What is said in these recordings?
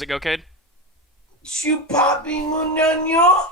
How's it go, Cade? Chupapi Munano.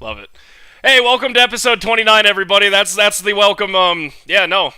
Love it. Hey, welcome to episode 29, everybody. That's the welcome. Yeah, no.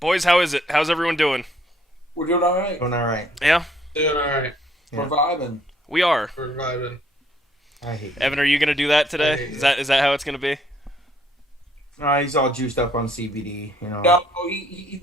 Boys, how is it? How's everyone doing? We're doing all right. Doing all right. Yeah? Doing alright. We're vibing. We are. We're vibing. I hate Evan, are you going to do that today? Is that how it's going to be? He's all juiced up on CBD, you know. No,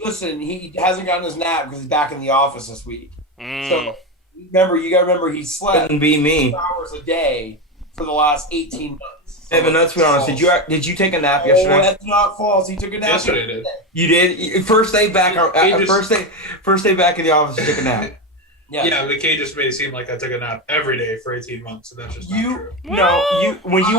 listen, he hasn't gotten his nap because he's back in the office this week. So you gotta remember he slept Couldn't be me. 2 hours a day for the last 18 months. Evan, let's be honest. Did you take a nap yesterday? Oh, that's not false. He took a nap Yesterday did. You did. First day back. Just- First day back in the office. You took a nap. Yeah, the K just made it seem like I took a nap every day for 18 months, and that's just not true. No, when you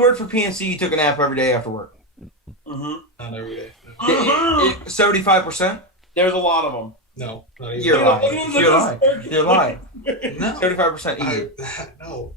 worked for PNC, you took a nap every day after work. Mm-hmm. Not every day. 75%. There's a lot of them. No, not even. You're lying. You're lying. No. 75% easy. No.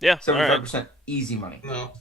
Yeah. All right. 75% easy money. No.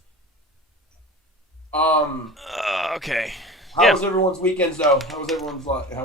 Okay. How was everyone's weekends though? How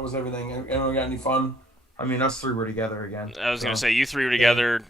was everything? Anyone got any fun? I mean, us three were together again. I was going to say, you three were together.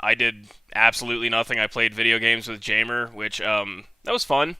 I did absolutely nothing. I played video games with Jamer, which, that was fun.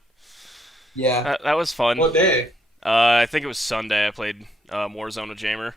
Yeah. That was fun. What day? I think it was Sunday I played Warzone with Jamer.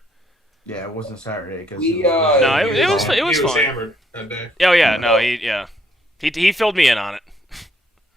Yeah, it wasn't Saturday because it was He was fun. hammered that day. Oh yeah, no, he filled me in on it.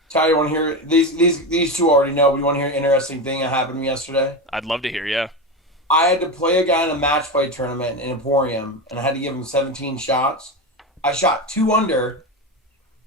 Ty, you want to hear these two already know, but you want to hear an interesting thing that happened to me yesterday? I'd love to hear. Yeah. I had to play a guy in a match play tournament in Emporium, and I had to give him 17 shots. I shot 2 under,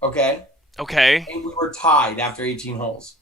okay? Okay. And we were tied after 18 holes.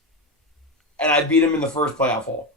And I beat him in the first playoff hole.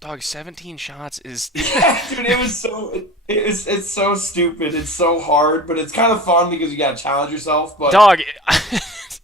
Dog, 17 shots is... Yeah, dude, it was so... It's so stupid. It's so hard, but it's kind of fun because you got to challenge yourself. But Dog...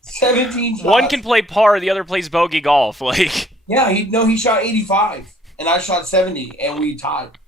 17 shots. One can play par, the other plays bogey golf. Like... Yeah, he shot 85, and I shot 70, and we tied.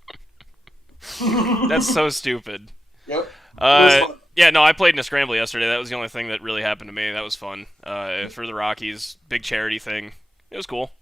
That's so stupid. Yep. Yeah, no, I played in a scramble yesterday. That was the only thing that really happened to me. That was fun. For the Rockies, big charity thing. It was cool.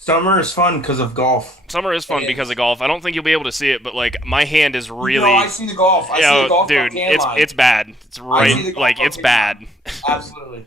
Summer is fun because of golf. Summer is fun because of golf. I don't think you'll be able to see it, but like my hand is really. No, I see the golf. I see the golf. Dude, it's bad. It's right, like it's bad. Absolutely.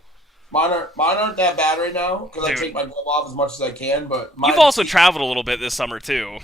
Mine aren't that bad right now because I take my glove off as much as I can. But you've also traveled a little bit this summer too.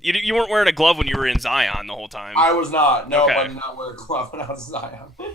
You weren't wearing a glove when you were in Zion the whole time. I was not. No, okay. I did not wear a glove when I was in Zion.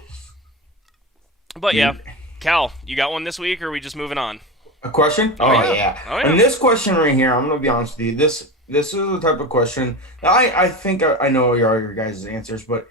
But yeah, Cal, you got one this week, or are we just moving on? A question? Oh yeah. And this question right here, I'm gonna be honest with you. This is the type of question I think I know your guys' answers, but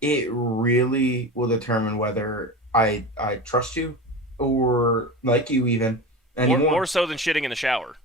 it really will determine whether I trust you or like you even. More so than shitting in the shower.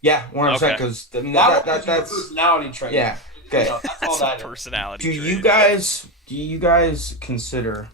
Yeah, 100%. Because I mean, that's a personality trait. Yeah. Okay. You know, that's all that personality. Do you guys consider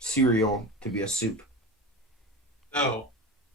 cereal to be a soup? No.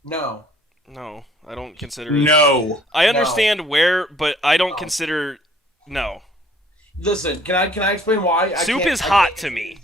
No, I don't consider it. No. I understand where, but I don't consider. No. Listen, can I explain why? Soup is hot to me.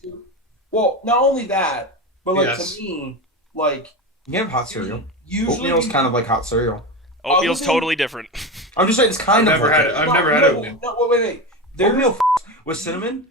Well, not only that, but like to me, like you can have hot cereal. Usually, oatmeal's kind of like hot cereal. Oatmeal's totally different. I'm just saying it's kind of. I've never had oatmeal. No, wait. Oatmeal with cinnamon.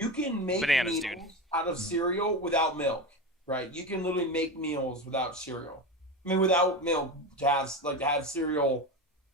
You can make bananas, meals dude. out of cereal without milk, right? You can literally make meals without cereal. I mean, without milk to have cereal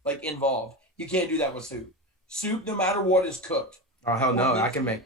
like involved. You can't do that with soup. Soup, no matter what, is cooked. Oh hell no! I can make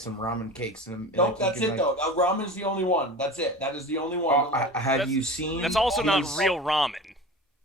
some ramen cakes. Nope, that's it though. Ramen is the only one. That's it. That is the only one. Have you seen? That's also not real ramen.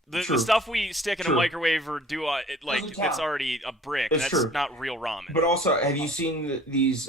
The stuff we stick in a microwave or do it's already a brick. That's not real ramen. But also, have you seen these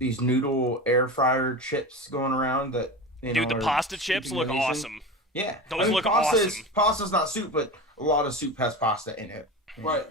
noodle air fryer chips going around that? Dude, the pasta chips look awesome. Yeah, those look awesome. Pasta's not soup, but a lot of soup has pasta in it. Right,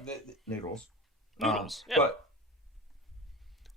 noodles. Yeah. But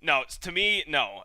no, to me, no.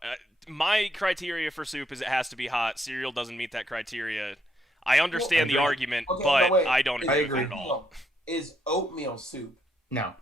My criteria for soup is it has to be hot. Cereal doesn't meet that criteria. I understand the argument, but I don't agree with it at all. Is oatmeal soup? No.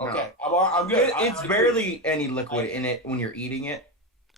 Okay, I'm good. It's barely any liquid in it when you're eating it.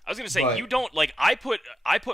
I was gonna say you don't I put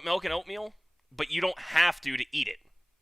milk in oatmeal, but you don't have to eat it.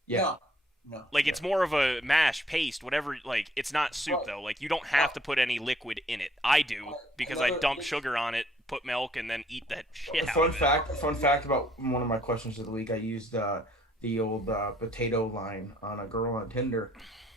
Yeah. No. No. Like, it's more of a mash, paste, whatever. Like, it's not soup, though. Like, you don't have to put any liquid in it. I do, because I dump sugar on it, put milk, and then eat that shit out of it. Fun fact about one of my questions of the week, I used the old potato line on a girl on Tinder,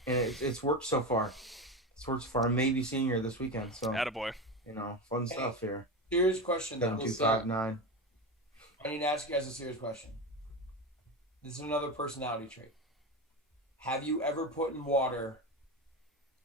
and it's worked so far. It's worked so far. I may be seeing her this weekend, so Attaboy. Fun stuff here. Serious question. 7259. I need to ask you guys a serious question. This is another personality trait. Have you ever put in water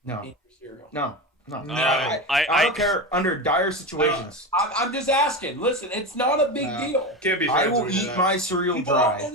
in your cereal? No. I don't care under dire situations. I'm just asking. Listen, it's not a big deal. Can't be. I will eat my cereal dry.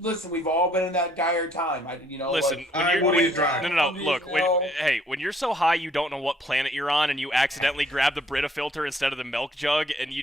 Listen, we've all been in that dire time. Listen, no. Look, when you're so high, you don't know what planet you're on, and you accidentally grab the Brita filter instead of the milk jug, and you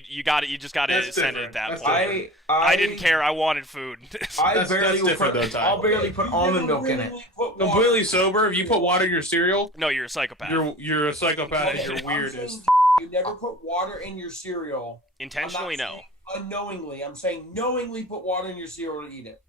just got to send it at that point. I didn't care. I wanted food. I'll barely put almond milk in it. Completely sober. If you put water in your cereal, no, you're a psychopath. You're a psychopath. You're weirdest. You never put water in your cereal. Intentionally, no. Unknowingly. I'm saying knowingly put water in your cereal to eat it.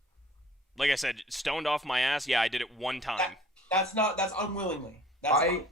Like I said, stoned off my ass, yeah, I did it one time. That's unwillingly. You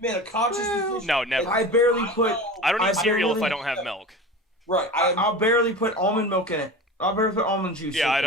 made a conscious decision. No, never. I barely put... I don't eat cereal if I don't have milk. Right. I'll barely put almond milk in it. I'll barely put almond juice in it. Yeah, I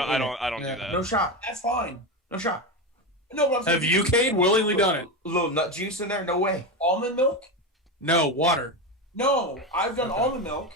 don't do that. No shot. That's fine. No shot. No, but have you, Cade, willingly done it? A little nut juice in there? No way. Almond milk? No, water. No, I've done almond milk.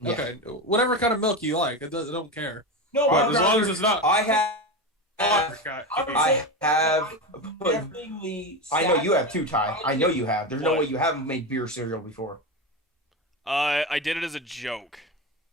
Yeah. Okay, whatever kind of milk you like. I don't care. No, as long as it's not. I know you have too, Ty. I know you have. There's no way you haven't made beer cereal before. I did it as a joke.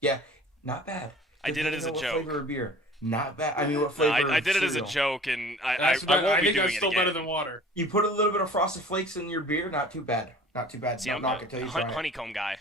Yeah, not bad. I did it as a joke. What flavor of beer? Not bad. I mean, what flavor? I did it as a joke, and I won't be doing it again. Still better than water. You put a little bit of Frosted Flakes in your beer. Not too bad. Not too bad. See, I'm not gonna tell you honeycomb guy.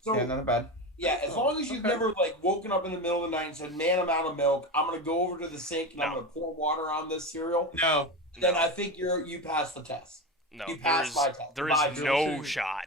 So, yeah, not bad. Yeah, as long as you've never woken up in the middle of the night and said, "Man, I'm out of milk. I'm gonna go over to the sink and I'm gonna pour water on this cereal." No. Then I think you passed the test. No, you passed my test. There is no shot.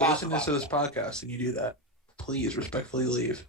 Listen to this podcast and you do that. Please respectfully leave.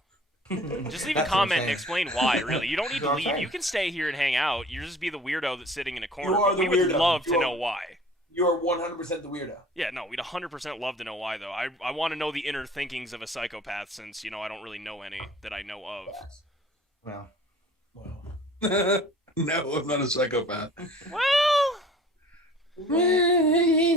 Just leave a comment and explain why, really. You don't need to leave. You can stay here and hang out. You just be the weirdo that's sitting in a corner. We would love to know why. You're 100% the weirdo. Yeah, no, we'd 100% love to know why, though. I want to know the inner thinkings of a psychopath since, I don't really know any that I know of. Well. No, I'm not a psychopath. Well...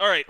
All right,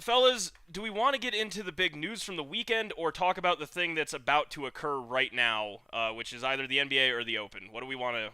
fellas, do we want to get into the big news from the weekend or talk about the thing that's about to occur right now, which is either the NBA or the Open? Where do we want to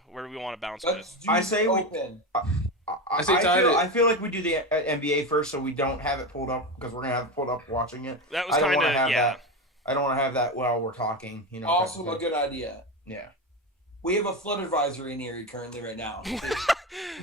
bounce with? I say Open. I feel like we do the NBA first, so we don't have it pulled up because we're gonna have it pulled up watching it. That was kind of I don't want to have that while we're talking. Also a good idea. Yeah. We have a flood advisory in Erie currently right now. We've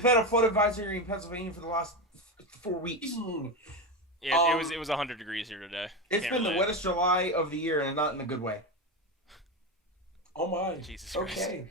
had a flood advisory in Pennsylvania for the last 4 weeks. Yeah, it was 100 degrees here today. It's been the wettest July of the year, and not in a good way. Oh my. Jesus Christ. Okay.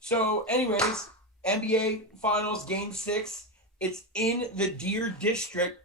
So, anyways, NBA Finals Game 6. It's in the Deer District,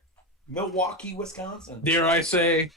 Milwaukee, Wisconsin. Dare I say,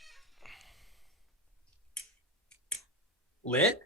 lit?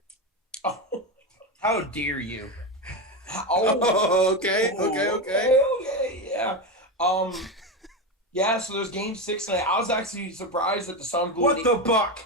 Oh. How dare you? Okay, yeah. Yeah, so there's Game 6 tonight. I was actually surprised that the Suns blew. What the buck?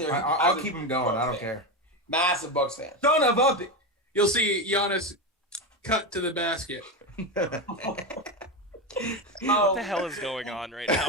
I'll keep him going. I don't care. Massive Bucks fan. Son of a bitch. You'll see Giannis cut to the basket. What the hell is going on right now?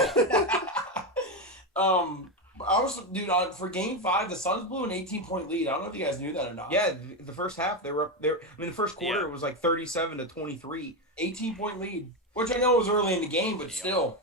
For Game 5, the Suns blew an 18-point lead. I don't know if you guys knew that or not. Yeah, the first half they were up there. I mean, the first quarter it was like 37-23. 18-point lead, which I know was early in the game, but still,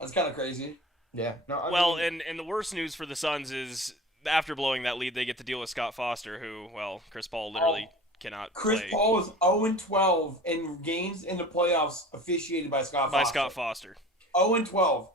that's kind of crazy. Yeah. No. And the worst news for the Suns is after blowing that lead, they get to deal with Scott Foster, who, Chris Paul literally cannot play. Chris Paul is 0-12 in games in the playoffs officiated by Scott Foster. 0-12.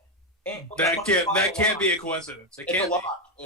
That can't be a coincidence. It's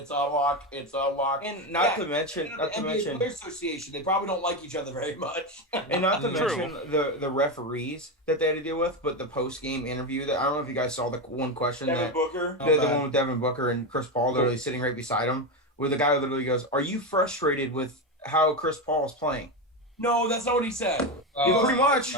a lock. And not to mention, NBA Players Association, they probably don't like each other very much. And not to mention the referees that they had to deal with, but the post game interview that I don't know if you guys saw the one question Devin Booker. The one with Devin Booker and Chris Paul literally sitting right beside him where the guy literally goes, "Are you frustrated with how Chris Paul is playing?" No, that's not what he said. Pretty much.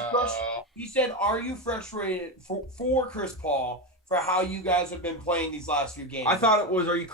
He said, "Are you frustrated for Chris Paul for how you guys have been playing these last few games?" I thought it was, "Are you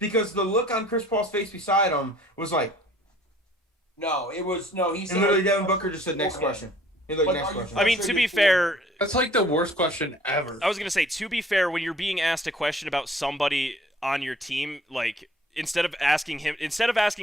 because the look on Chris Paul's face beside him was like, no, it was no. He said, and literally Devin Booker just said, "Next question." He's like, "Next question." I mean, to be fair, that's like the worst question ever. I was gonna say, to be fair, when you're being asked a question about somebody on your team, like. Instead of asking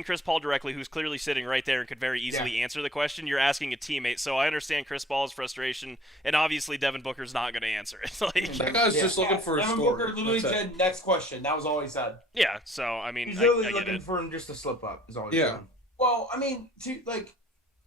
Chris Paul directly, who's clearly sitting right there and could very easily answer the question, you're asking a teammate. So I understand Chris Paul's frustration, and obviously Devin Booker's not going to answer it. Like, that guy's just looking for a Devin story. Booker literally said, "Next question." That was all he said. Yeah. So I mean, he's really I looking it. for him just to slip up. Is all he's doing. Well, I mean,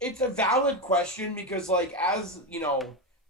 it's a valid question because, like, as you know.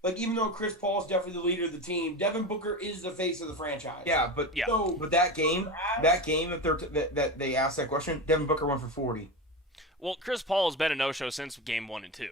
Like, even though Chris Paul is definitely the leader of the team, Devin Booker is the face of the franchise. Yeah, but that game that they asked that question, Devin Booker went for 40. Well, Chris Paul has been a no-show since game 1 and 2.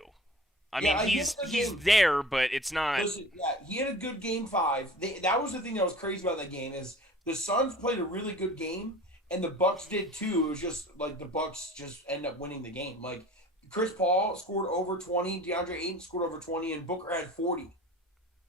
I mean, he's there, but it's not. Listen, he had a good game 5. That was the thing that was crazy about that game is the Suns played a really good game, and the Bucks did too. It was just like the Bucks just end up winning the game. Like. Chris Paul scored over 20, DeAndre Ayton scored over 20, and Booker had 40.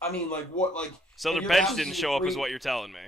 I mean, like, what, like... So their bench didn't show up is what you're telling me.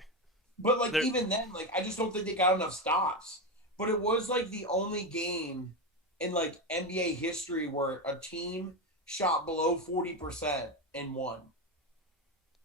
But, like, even then, like, I just don't think they got enough stops. But it was, like, the only game in, like, NBA history where a team shot below 40% and won.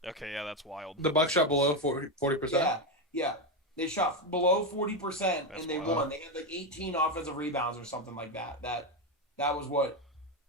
Okay, yeah, that's wild. The Bucks shot below 40%? Yeah. They shot below 40% and they won. They had, like, 18 offensive rebounds or something like that. That was what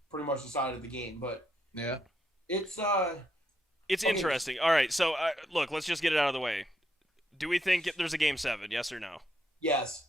pretty much decided the game, but yeah, it's interesting. All right, so look, let's just get it out of the way. Do we think there's a game 7? Yes or no? Yes.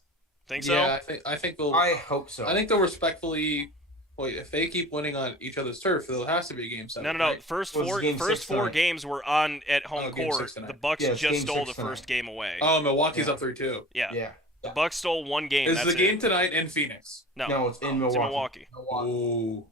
Think so? Yeah, I think they'll. I hope so. I think they'll respectfully. Wait, if they keep winning on each other's turf, there has to be a game 7. No. Right? First four games were on at home court. The Bucks just stole the first game away. Oh, Milwaukee's up 3-2. Yeah. The Bucks stole one game. Is the game tonight in Phoenix? No, it's in Milwaukee. Ooh.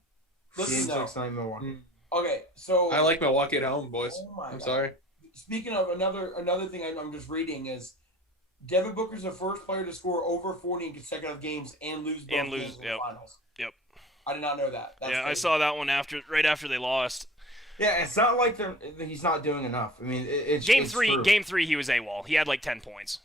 Listen, Game 6 tonight in Milwaukee. Okay, so I like Milwaukee at home, boys. I'm sorry. Speaking of another thing I'm just reading is Devin Booker's the first player to score over 40 in consecutive games and lose both games in the finals. Yep. I did not know that. That's crazy. I saw that one right after they lost. Yeah, it's not like he's not doing enough. I mean, it's Game it's 3. True. Game 3, he was AWOL. He had like 10 points.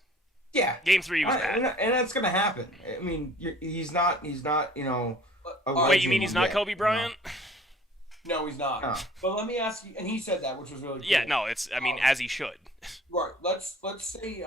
Yeah. Game 3 was bad. And that's gonna happen. I mean, he's not. You know. Wait, you mean he's not Kobe Bryant? No, he's not. No. But let me ask you, and he said that, which was really cool. Yeah, no, it's. I mean, as he should. Right. Let's say.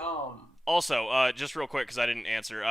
Also, just real quick because I didn't answer.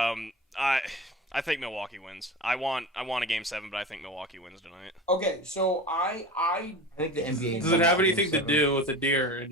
I think Milwaukee wins. I want a game 7, but I think Milwaukee wins tonight. Okay, so I think the NBA. Does it have anything to do with the deer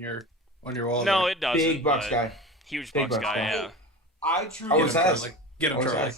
on your wall? No, it doesn't. Big Bucks guy. Huge Bucks guy. Yeah. I truly. Get him, Charlie.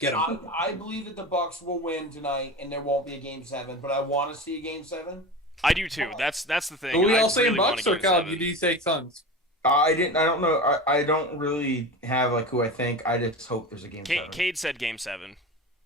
Get him. I believe that the Bucks will win tonight, and there won't be a game 7. But I want to see a game 7. I do too. That's the thing. Are we all saying Bucks or Cal? Do you say Suns? I don't know. I don't really have like who I think. I just hope there's a game 7. Cade said game 7.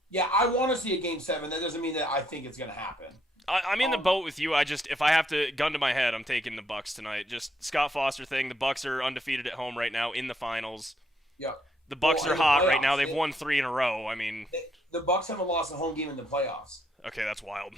Yeah, I want to see a game 7. That doesn't mean that I think it's gonna happen. I'm in the boat with you. If I have to gun to my head, I'm taking the Bucks tonight. Just Scott Foster thing. The Bucks are undefeated at home right now in the finals. Yeah. The Bucks are hot right now. They've won 3 in a row. I mean, the Bucks haven't lost a home game in the playoffs. Okay, that's wild.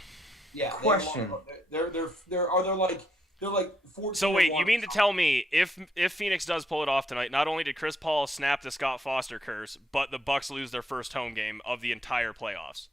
Yeah. Question. They're like 14. So wait, you mean to tell me if Phoenix does pull it off tonight, not only did Chris Paul snap the Scott Foster curse, but the Bucks lose their first home game of the entire playoffs?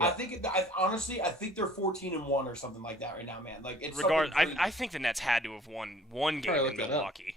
Yeah. Honestly, I think they're 14-1 or something like that right now, man. Like it's I think the Nets had to have won one game in Milwaukee.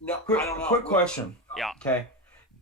No, I don't know. Quick question. Yeah. Okay.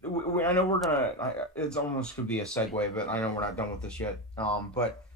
I know we're gonna. It's almost could be a segue, but I know we're not done with this yet. But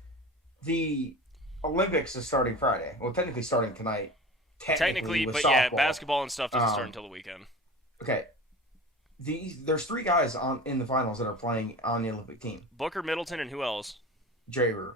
the Olympics is starting Friday. Well, technically starting tonight. Technically, but softball. Yeah, basketball and stuff doesn't start until the weekend. Okay. There's 3 guys in the finals that are playing on the Olympic team. Booker, Middleton, and who else? Jaber.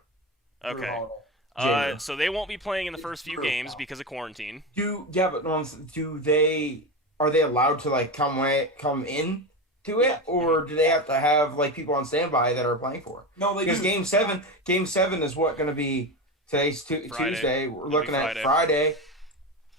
Okay. So they won't be playing in the first few games because of quarantine. Are they allowed to like come in to it, or do they have to have like people on standby that are playing for it? No, because Game 7 is what going to be today's Tuesday. We're looking at Friday.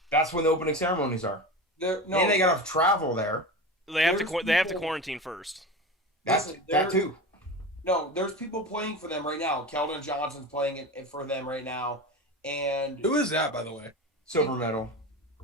That's when the opening ceremonies are. And they got to travel there. They have to quarantine first. That too. No, there's people playing for them right now. Keldon Johnson's playing it for them right now. And who is that, by the way? Silver medal.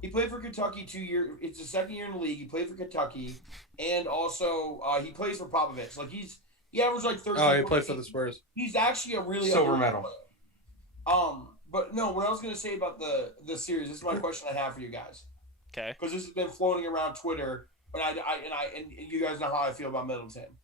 He played for Kentucky 2 years. It's his second year in the league. He played for Kentucky, and also he plays for Popovich. Like he averaged like 13. Oh, he played for the Spurs. He's actually a really silver medal. Player. But no, what I was going to say about the series. This is my question I have for you guys. Okay. Because this has been floating around Twitter, and you guys know how I feel about Middleton.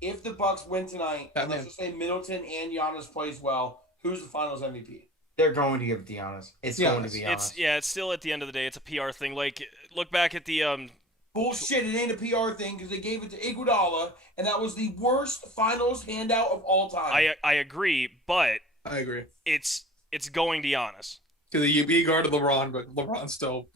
If the Bucks win tonight, let's just say Middleton and Giannis plays well, who's the Finals MVP? They're going to give it to Giannis. It's going to be Giannis. It's still at the end of the day, it's a PR thing. Like, look back at the Bullshit! It ain't a PR thing because they gave it to Iguodala, and that was the worst Finals handout of all time. I agree, but I agree. It's going to Giannis. Because the UB guarded LeBron, but LeBron still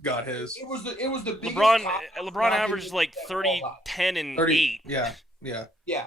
got his. It was the biggest LeBron averaged like 30, 10, and 8. Yeah. Yeah.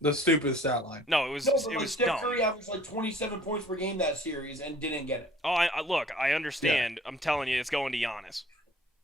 The stupid stat line. No, it was Steph dumb. Curry averaged like 27 points per game that series and didn't get it. Oh, I understand. Yeah. I'm telling you, it's going to Giannis.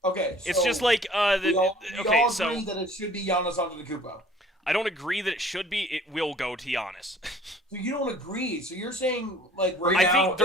Okay, so it's just like we all agree that it should be Giannis Antetokounmpo. I don't agree that it should be. It will go to Giannis. So you don't agree. So you're saying like I think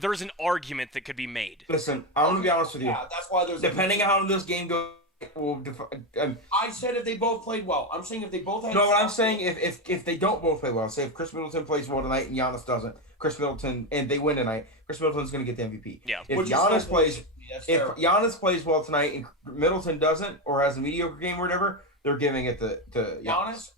there's an argument that could be made. Listen, I'm gonna be honest with you. Yeah, that's why there's depending on how this game goes. I said if they both played well. I'm saying if they both had. No, what I'm saying if they don't both play well, say if Chris Middleton plays well tonight and Giannis doesn't, Chris Middleton and they win tonight, Chris Middleton's going to get the MVP. Yeah. If Giannis plays well tonight and Middleton doesn't or has a mediocre game or whatever, they're giving it to Giannis.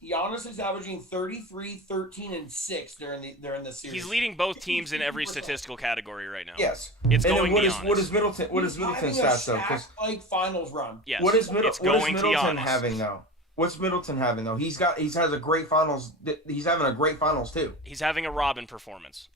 Giannis is averaging 33, 13, and 6 during the series. He's leading both teams in every statistical category right now. Yes. It's going to Giannis. What is Middleton's stats though? Like finals run. Yes. What is Middleton having though? What's Middleton having though? He has a great finals. He's having a great finals too. He's having a Robin performance.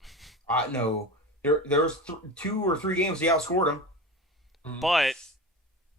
No. There was 2 or 3 games he outscored him. But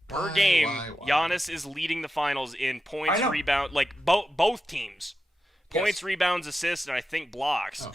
per game, Giannis is leading the finals in points, rebound, like both teams. Points, rebounds, assists, and I think blocks. Oh.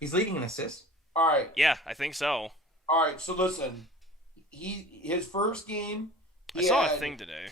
He's leading in assists? All right. Yeah, I think so. All right, so listen. His first game, I saw a thing today.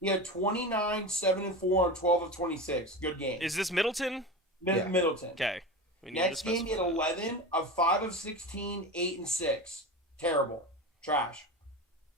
He had 29, 7 and 4 on 12 of 26. Good game. Is this Middleton? Middleton. Okay. Next game, he had 11 of 5 of 16, 8 and 6. Terrible. Trash.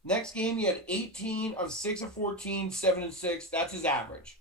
Next game, he had 18 of 6 of 14, 7 and 6. That's his average.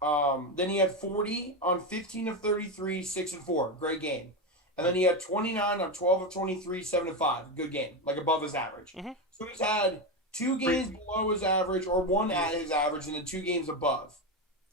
Then he had 40 on 15 of 33, 6 and 4. Great game. And then he had 29 on 12 of 23, 7 and 5. Good game. Like above his average. Mm-hmm. So he's had 2 games below his average or 1 at his average and then 2 games above.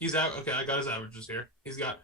Okay, I got his averages here. He's got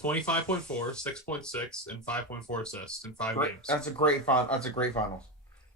25.4, 6.6, and 5.4 assists in 5 games. That's a great finals.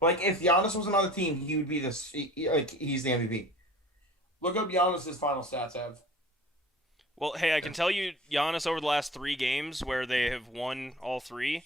Like, if Giannis was another team, he would be he's the MVP. Look up Giannis' final stats, Ev. Well, hey, I can tell you Giannis over the last 3 games where they have won all 3,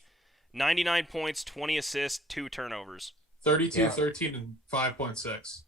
99 points, 20 assists, 2 turnovers. 32, 13, and 5.6.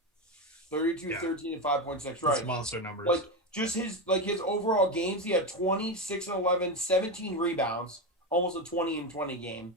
32, 13, and 5.6, right. That's monster numbers. Like, just his overall games, he had 20, 6 and 11, 17 rebounds, almost a 20 and 20 game,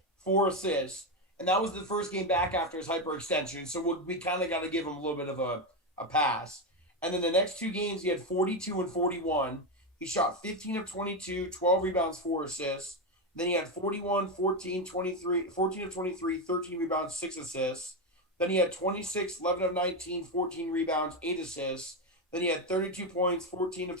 4 assists. And that was the first game back after his hyperextension, so we kind of got to give him a little bit of a pass. And then the next 2 games, he had 42 and 41. He shot 15 of 22, 12 rebounds, 4 assists. Then he had 41, 14, 23, 14 of 23, 13 rebounds, 6 assists. Then he had 26, 11 of 19, 14 rebounds, 8 assists. Then he had 32 points, 14 of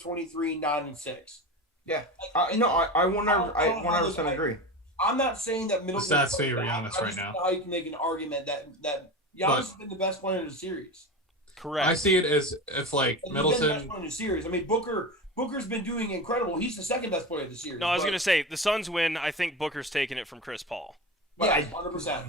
23, 9 and 6. Yeah. I 100% agree. I'm not saying that Middleton. The stats favor Giannis right now. How you can make an argument that Giannis has been the best player in the series. Correct. I see it as if like Middleton. The best player in the series. I mean, Booker's been doing incredible. He's the second best player of the series. No, I was gonna say the Suns win. I think Booker's taking it from Chris Paul. Yeah, 100%.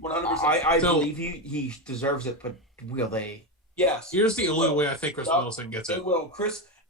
100%. I believe he deserves it, but will they? Yes. Here's the only way I think Chris Middleton gets it. They will.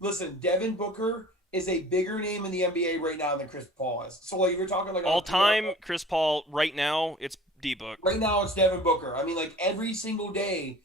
Listen, Devin Booker is a bigger name in the NBA right now than Chris Paul is. So, like, if you're talking like all time, Chris Paul. Right now, it's D-Book. Right now, it's Devin Booker. I mean, like every single day,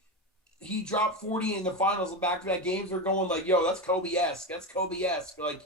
he dropped 40 in the finals of back-to-back games. They're going like, "Yo, that's Kobe-esque. That's Kobe-esque." Like,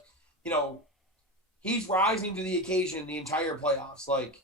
he's rising to the occasion the entire playoffs. Like,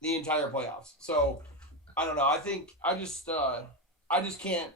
the entire playoffs. So, I don't know. I think I just can't.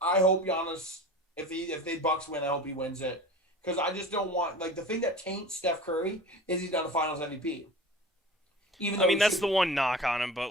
I hope Giannis. If they Bucks win, I hope he wins it. Because I just don't want the thing that taints Steph Curry is he's not a Finals MVP. Even though that's the one knock on him, but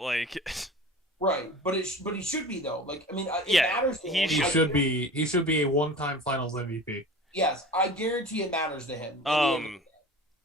right, but he should be though. It matters to him. He should be a one-time Finals MVP. Yes, I guarantee it matters to him.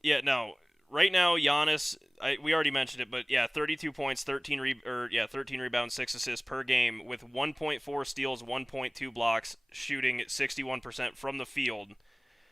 Yeah, no. Right now, Giannis, we already mentioned it, but 32 points, 13 rebounds, 6 assists per game with 1.4 steals, 1.2 blocks, shooting 61% from the field.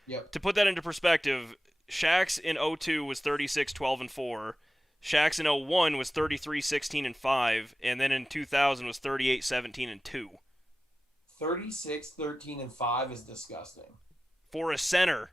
Yep. To put that into perspective, Shaq's in 02 was 36, 12, and 4. Shaq's in 01 was 33, 16, and 5, and then in 2000 was 38, 17, and 2. 36, 13, and 5 is disgusting. For a center.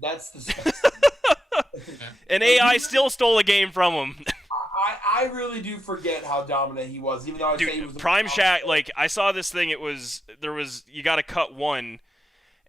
That's disgusting. And AI still stole a game from him. I really do forget how dominant he was, even though I say he was prime Shaq. I saw this thing. You got to cut one,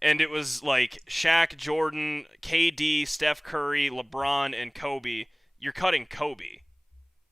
and it was Shaq, Jordan, KD, Steph Curry, LeBron, and Kobe. You're cutting Kobe.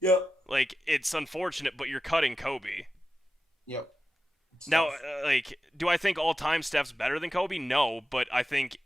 Yep. It's unfortunate, but you're cutting Kobe. Yep. Now, do I think all-time Steph's better than Kobe? No, but I think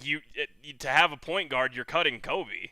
to have a point guard, you're cutting Kobe.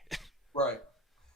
Right.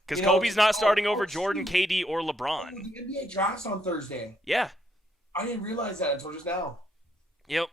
Because Kobe's not starting over Jordan, KD, or LeBron. The NBA drafts on Thursday. Yeah. I didn't realize that until just now. Yep.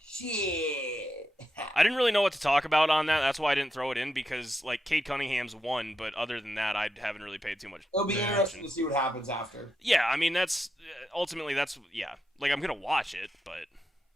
Shit. I didn't really know what to talk about on that. That's why I didn't throw it in, because Cade Cunningham's won, but other than that, I haven't really paid too much It'll be attention. interesting to see what happens after. Yeah, that's ultimately I'm gonna watch it, but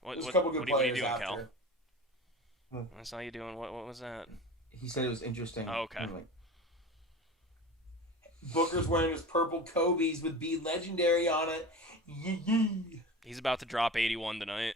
There's a couple good what are you players doing, after. Cal? I saw you doing what was that? He said it was interesting. Oh, okay. Booker's wearing his purple Kobe's with Be Legendary on it. He's about to drop 81 tonight.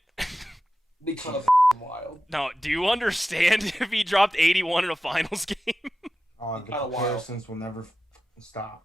Be kind of wild. No, do you understand if he dropped 81 in a finals game? The comparisons will never stop.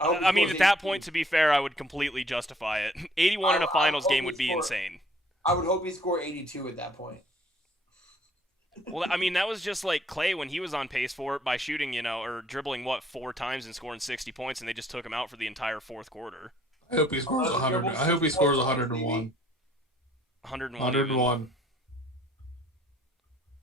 I mean, at that point, to be fair, I would completely justify it. 81 in a finals game would be insane. I would hope he scored 82 at that point. Well, that was just like Clay when he was on pace for it by shooting, or dribbling, 4 times and scoring 60 points, and they just took him out for the entire fourth quarter. I hope he scores 100. I hope he scores 101. 101.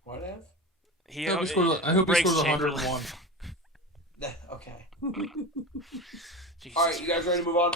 What if? I hope he scores 101. Okay. All right, you guys ready to move on?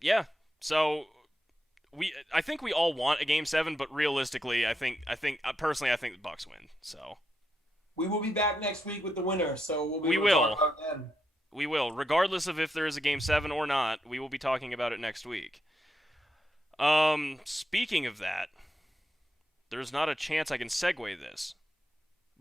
Yeah. So I think we all want a Game 7, but realistically, I think personally, I think the Bucks win. So we will be back next week with the winner. So we will. We will, regardless of if there is a Game 7 or not. We will be talking about it next week. Speaking of that, there's not a chance I can segue this,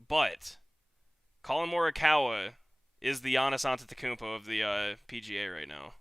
but Colin Morikawa is the Giannis Antetokounmpo of the PGA right now.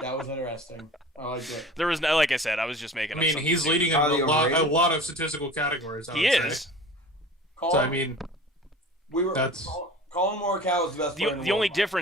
That was interesting. I liked it. There was no, like I said, I was just making. He's leading in a lot of statistical categories. He is. Colin, Colin Morikawa is the best player in the only world.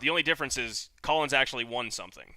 The only difference is Colin's actually won something.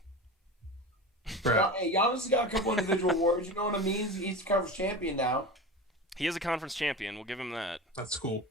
Hey, Giannis has got a couple individual awards. You know what it means? He's a conference champion now. He is a conference champion. We'll give him that. That's cool.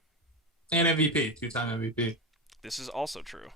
And MVP, 2-time MVP. This is also true.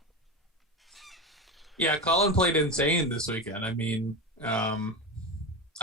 Yeah, Colin played insane this weekend. I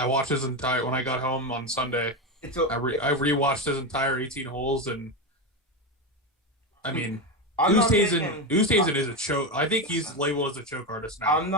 watched his entire. When I got home on Sunday, I rewatched his entire 18 holes, and Oosthuizen is a choke. I think he's labeled as a choke artist now. I'm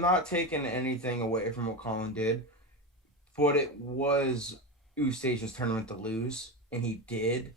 not taking anything away from what Colin did, but it was Oosthuizen's tournament to lose, and he did.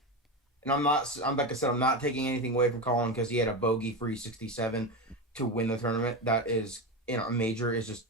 And I'm like I said, I'm not taking anything away from Colin because he had a bogey-free 67 to win the tournament. That is, in a major, is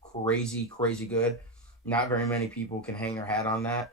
crazy, crazy good. Not very many people can hang their hat on that.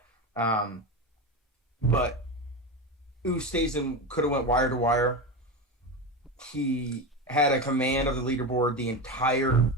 But Oosthuizen could have went wire to wire. He had a command of the leaderboard the entire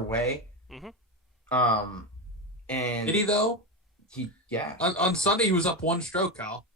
way. Mm-hmm. And did he though? On Sunday he was up 1 stroke, Cal.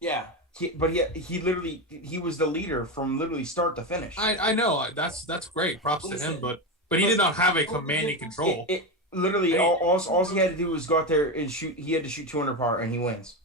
Yeah. He was the leader from literally start to finish. I know that's great. Props to him, but he did not have a commanding control. Literally all he had to do was go out there and shoot. He had to shoot 200 par and he wins.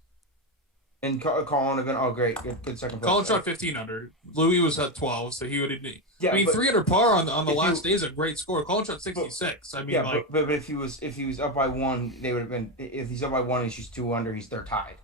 And Colin have been great, good second place. Colin shot 15 under. Louis was at 12, so he would. Yeah, I mean, 300 par on the last day is a great score. Colin shot 66. I mean, yeah, but if he was up by one, they would have been. If he's up by one and he's 2 under, they're tied.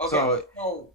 Okay. So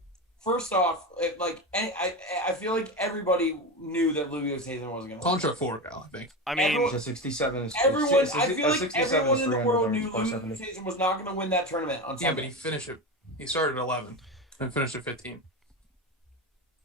first off, I feel like everybody knew that Louis Oosthuizen wasn't going to. Colin shot 4, Cal, I think. I mean, 67 is everyone. I feel like everyone in the world knew Louis Oosthuizen was not going to win that tournament on Sunday. Yeah, but he finished it. He started at 11 and finished at 15.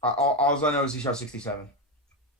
All I know is he shot 67.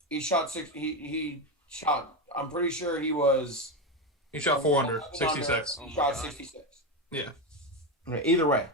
He shot six. He shot. I'm pretty sure he was. He shot 4 under, 66. He shot 66. Yeah. Either way.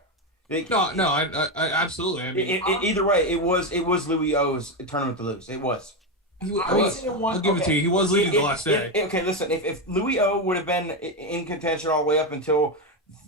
No, I absolutely. I mean, either way, it was Louis O's tournament to lose. It was. I'll give it to you. He was leading the last day. Okay, listen. If Louis O would have been in contention all the way up until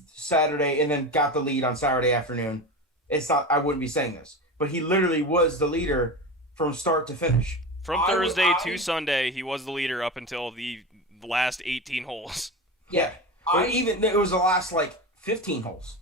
Saturday and then got the lead on Saturday afternoon, I wouldn't be saying this. But he literally was the leader from start to finish. From Thursday to Sunday, he was the leader up until the last 18 holes. Yeah. It was the last 15 holes.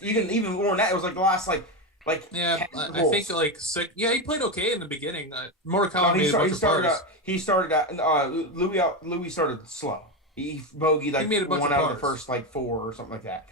Even more than that, it was the last yeah, I think 6. Yeah, he played okay in the beginning. Morikawa made a bunch of pars. He started out. Louis started slow. He bogeyed one out of the first 4 or something like that.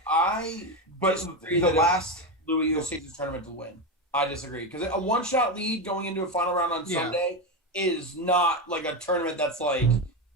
Louis Oosthuizen's tournament to win. I disagree because a one-shot lead going into a final round on Sunday is not a tournament that's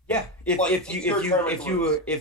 if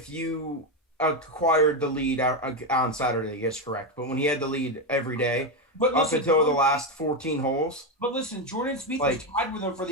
you acquired the lead on Saturday, yes, correct. But when he had the lead every day up until the last 14 holes. But listen, Jordan Spieth was tied with him for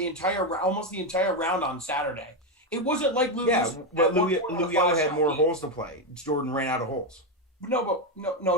almost the entire round on Saturday. It wasn't like Louis. Yeah, but Louis had more holes to play. Jordan ran out of holes. No,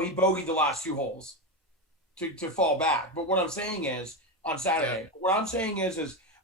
he bogeyed the last 2 holes to fall back. But what I'm saying is on Saturday,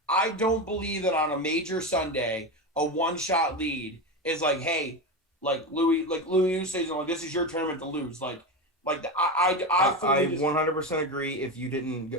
I don't believe that on a major Sunday, a one-shot lead is Louis Oosthuizen, this is your tournament to lose. I 100% agree. If you didn't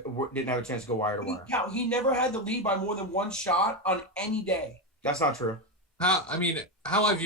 have a chance to go wire to wire, he never had the lead by more than 1 shot on any day. That's not true. How I view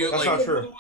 it, that's not true.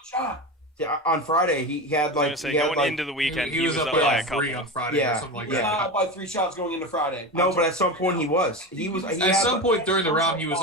Yeah, on Friday he had going into the weekend he was up by a couple on Friday or something like that. Up by 3 shots going into Friday. No, but at some point he was. At some point during the round he was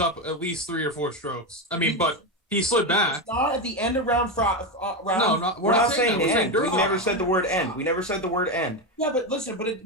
up at least 3 or 4 strokes. But he slid back. Not at the end of round. No, we're not saying end. We never said the word end. We never said the word end. Yeah, but listen, but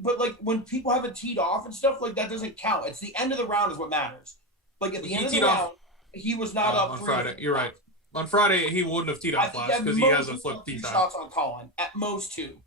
when people have it teed off and stuff that doesn't count. It's the end of the round is what matters. At the end of the round, he was not up on Friday. You're right. On Friday, he wouldn't have teed off last because he has a flip tee time. Shots on Colin, at most 2.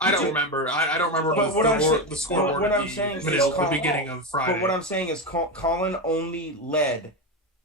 I don't remember. I don't remember the scoreboard at the beginning of Friday. But what I'm saying is Colin only led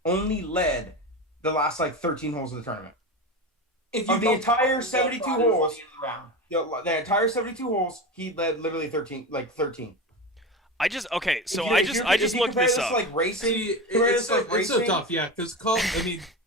the last 13 holes of the tournament. Of the entire 72 holes, the entire 72 holes, he led literally 13. I just looked this up. Racing, it's so tough, yeah. Because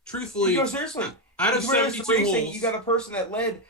truthfully, seriously, out of 72 holes, you got a person that led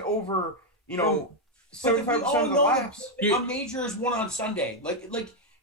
over 75% of the laps. A major is won on Sunday.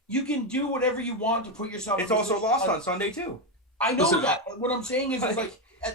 You can do whatever you want to put yourself. It's also lost on Sunday too. I know that. What I'm saying is,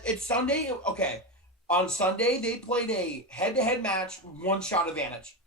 it's Sunday. Okay, on Sunday they played a head-to-head match, 1 shot advantage.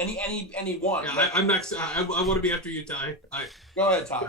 And he won. Yeah, I'm next. I want to be after you, Ty. Go ahead, Ty.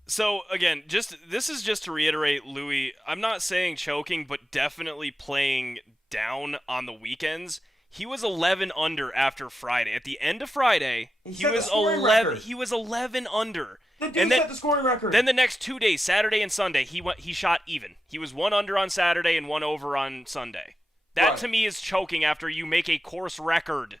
So again, this is just to reiterate, Louis. I'm not saying choking, but definitely playing down on the weekends. He was 11 under after Friday. At the end of Friday, he was 11. He was 11 under. The dude set the scoring record. Then the next 2 days, Saturday and Sunday, he shot even. He was 1 under on Saturday and 1 over on Sunday. That to me is choking after you make a course record.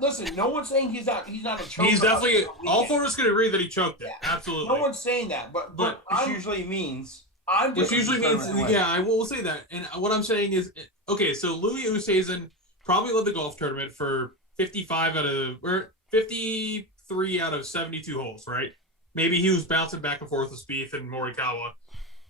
Listen, no one's saying he's not a choker. He's definitely all 4 of us can agree that he choked it. Yeah. Absolutely. No one's saying that, but which usually means yeah, I will say that. And what I'm saying is, okay, so Louis Oosthuizen probably led the golf tournament for 53 out of 72 holes, right? Maybe he was bouncing back and forth with Spieth and Morikawa.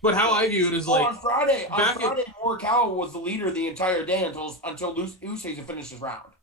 But how I view it is on Friday, Morikawa was the leader the entire day until Oosthuizen finished his round.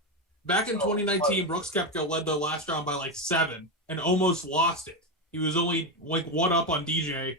Back in 2019, Brooks Koepka led the last round by 7 and almost lost it. He was only 1 up on DJ.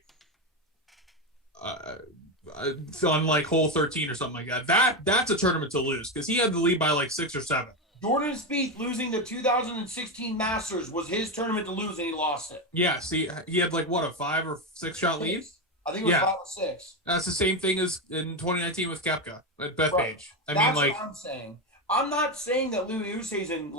on like hole 13 or something like that. That's a tournament to lose because he had the lead by like 6 or 7. Jordan Spieth losing the 2016 Masters was his tournament to lose, and he lost it. Yeah, see, he had like what, a 5 or 6 shot lead? I think it was 5 or 6. That's the same thing as in 2019 with Koepka at Bethpage. Right. That's what I'm saying. I'm not saying that Louis Oosthuizen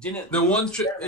didn't.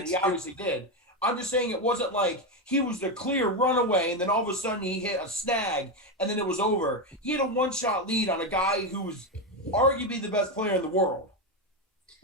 He obviously did. I'm just saying it wasn't like he was the clear runaway, and then all of a sudden he hit a snag, and then it was over. He had a 1-shot lead on a guy who was arguably the best player in the world.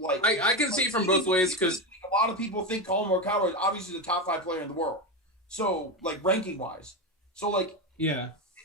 Like I can see from both ways because a lot of people think Colin Morikawa is obviously the top 5 player in the world. So like ranking wise,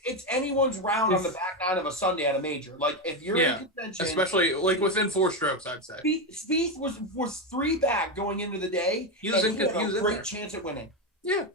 it's anyone's round on the back 9 of a Sunday at a major. Like if you're in contention, especially like within 4 strokes, I'd say. Spieth was 3 back going into the day. He had a great chance at winning. Yeah.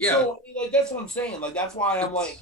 So like that's what I'm saying. Like that's why I'm like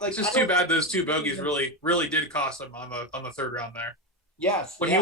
it's just too bad those 2 bogeys really did cost him on the 3rd round there. Yes. When he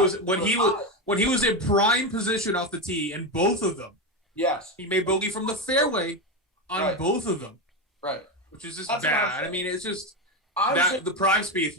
was in prime position off the tee in both of them. Yes. He made bogey from the fairway on both of them. Right. Which is just bad. I mean, it's just that the prime Spieth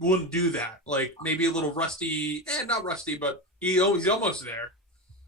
wouldn't do that. Like maybe a little rusty, not rusty, but he's almost there.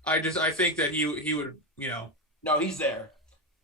I think that he would, No, he's there.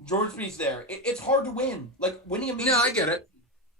George Spieth's there. It's hard to win. Like winning a major. No, I get it.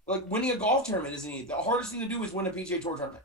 Like winning a golf tournament isn't easy. The hardest thing to do is win a PGA Tour tournament.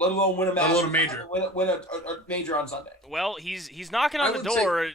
Let alone win a Masters, let alone a major. Win a major on Sunday. Well, he's knocking on the door.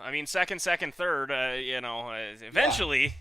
I mean, second, third. Eventually.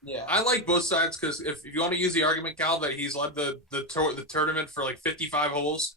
Yeah. I like both sides because if you want to use the argument, Cal, that he's led the tournament for like 55 holes,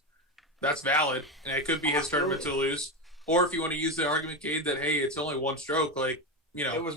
that's valid, and it could be his tournament to lose. Or if you want to use the argument, Cade, that hey, it's only 1 stroke, like it was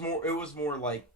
more like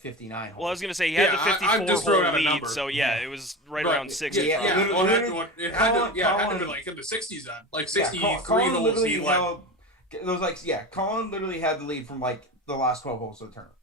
59 holes. Well, I was gonna say he had the 54 hole lead, so it was around 60. It had to be like in the 60s then, like 63 holes. He led. Colin literally had the lead from like the last 12 holes of the tournament.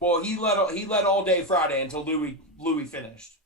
Well, he led all day Friday until Louis finished.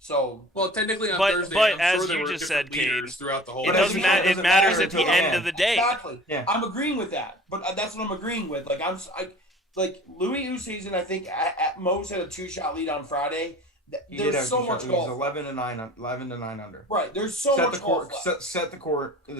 So technically on Thursday, but as you just said, Cade, throughout the whole it doesn't matter. It matters at the end of the day. Exactly. Yeah. I'm agreeing with that, but that's what I'm agreeing with. Like Louis Oosthuizen, I think at most had a 2-shot lead on Friday. There's so much golf. He was 11 to 9 under. Right. There's so much golf. Set the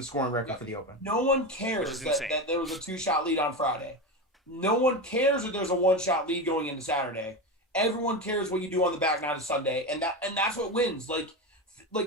scoring record for the Open. No one cares that there was a 2-shot lead on Friday. No one cares that there's a 1-shot lead going into Saturday. Everyone cares what you do on the back 9 of Sunday, and that's what wins. Like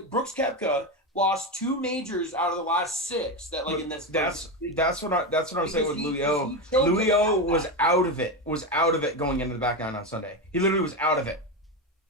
Brooks Koepka lost 2 majors out of the last 6. That's what I'm saying with Louis O. Louis O was out of it. Going into the back 9 on Sunday. He literally was out of it.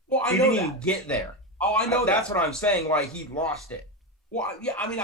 Well, he didn't even get there. Oh, I know that's what I'm saying. Why he lost it. Well, yeah. I mean,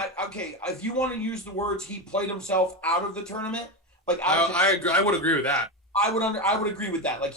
if you want to use the words, he played himself out of the tournament. I agree. I would agree with that. I would agree with that. Like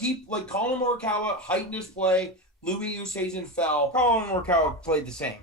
Colin Morikawa heightened his play. Louis Oosthuizen fell. Colin Morikawa played the same.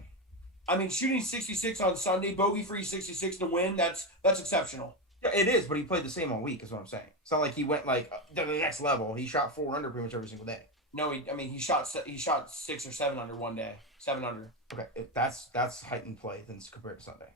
I mean, shooting 66 on Sunday, bogey-free 66 to win, that's exceptional. Yeah, it is, but he played the same all week is what I'm saying. It's not like he went to the next level. He shot 4 under pretty much every single day. No, he shot 6 or 7 under one day. 7 under. Okay, that's heightened play than compared to Sunday.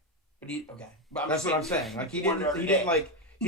But that's what I'm saying. Like he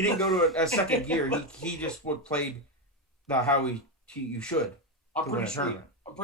didn't go to a second gear. He just played how you should. I'm pretty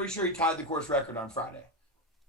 sure he tied the course record on Friday.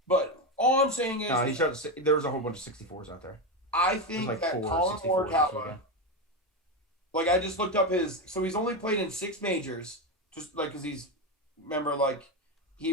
But all I'm saying is there was a whole bunch of 64s out there. I think that Colin Morikawa, I just looked up so he's only played in 6 majors, just because he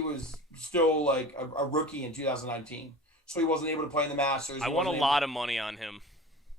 was still a rookie in 2019, so he wasn't able to play in the Masters. I won a lot of money on him.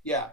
Yeah.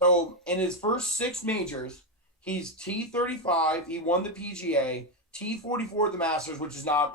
So in his first 6 majors, he's T35. He won the PGA. T44 at the Masters,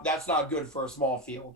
that's not good for a small field.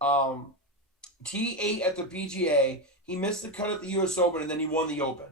T8 at the PGA. He missed the cut at the U.S. Open, and then he won the Open.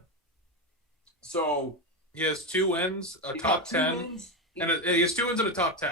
So he has 2 wins, a top 10, and he has 2 wins in a top 10.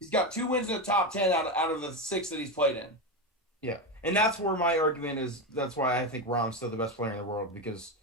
He's got 2 wins in the top 10 out of the 6 that he's played in. Yeah, and that's where my argument is. That's why I think Rahm's still the best player in the world, because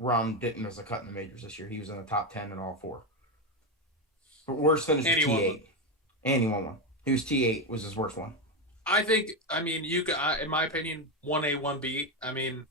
Rahm didn't miss a cut in the majors this year. He was in the top 10 in all 4. But worst finish was T8. And he won one. He was T8 was his worst one. You could, in my opinion, 1A, 1B. I mean,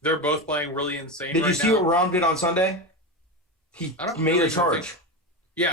they're both playing really insane. Did you see what Rahm did on Sunday? He made a charge. He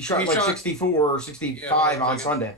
shot 64 or 65 on Sunday.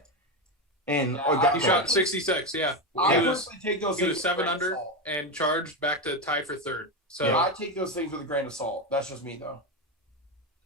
And he shot 66. Yeah, I personally take those. He was 7 under and charged back to tied for third. So I take those things with a grain of salt. That's just me though.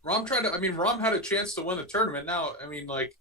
Rahm had a chance to win the tournament. Now, I mean, like,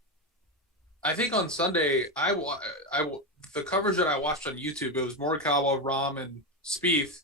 I think on Sunday, the coverage that I watched on YouTube, it was Morikawa, Rahm, and Spieth,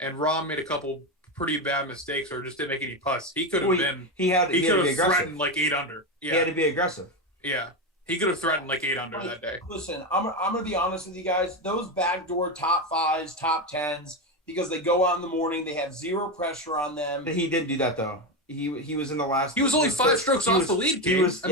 and Rahm made a couple pretty bad mistakes or just didn't make any putts. He could have been. He could have threatened like 8 under. Yeah, he had to be aggressive. Yeah, he could have threatened like 8 under that day. Listen, I'm gonna be honest with you guys. Those backdoor top 5s, top 10s, because they go out in the morning, they have zero pressure on them. He didn't do that though. He was in the last. He was only 5 strokes off the lead. He was in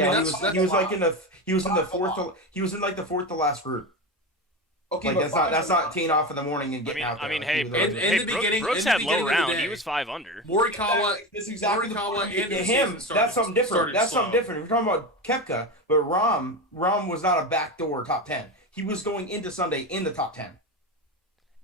the fourth to last group. Okay, like that's not teeing off in the morning and getting out there. I mean, Brooks had low round. He was 5 under. Morikawa, and him. That's something different. That's something different. We're talking about Koepka, but Rahm was not a backdoor top 10. He was going into Sunday in the top 10.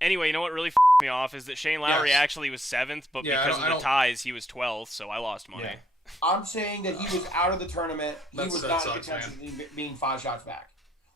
Anyway, you know what really me off is that Shane Lowry actually was 7th, but because of the ties, he was 12th, so I lost money. Yeah. I'm saying that he was out of the tournament. He was not in contention being 5 shots back.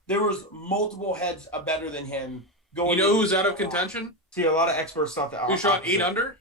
There was multiple heads better than him going. You know who's out of contention? See, a lot of experts thought that. Who shot 8 under?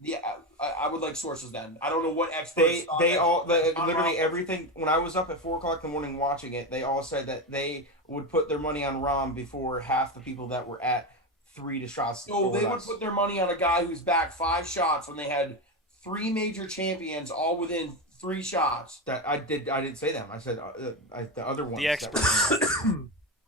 Yeah, I would like sources then. I don't know what experts. Literally everything. When I was up at 4:00 in the morning watching it, they all said that they would put their money on Rahm before half the people that were at 3 shots. So they would put their money on a guy who's back 5 shots when they had 3 major champions all within 3 shots. That I didn't say them. I said the other ones. The experts.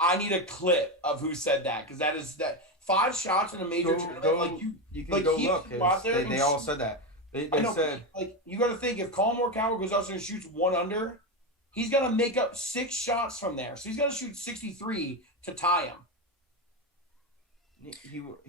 I need a clip of who said that, because that is 5 shots in a major tournament. You can go look. They all said that. They said, like, you got to think, if Colin Morikawa goes out there and shoots 1 under, he's got to make up 6 shots from there. So he's got to shoot 63 to tie him.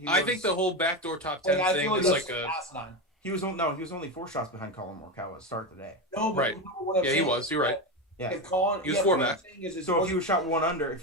I think the whole backdoor top 10 thing is like a asinine. He was only 4 shots behind Colin Morikawa at the start of the day. No, but right. He was. You're right. Yeah. If Colin, he was 4 back. So if he would shot 1 under,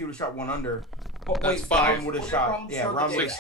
that's 5. Rahm would have shot. Yeah, Rahm would have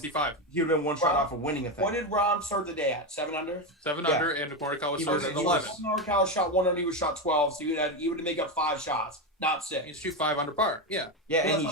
65. He would have been 1 shot off of winning a thing. What did Rahm start the day at? 7 under. 7 under, and Morikawa started at 11. Morikawa shot 1 under. He was shot 12. So he would make up 5 shots, not 6. He shoot 5 under par. Yeah. Yeah, and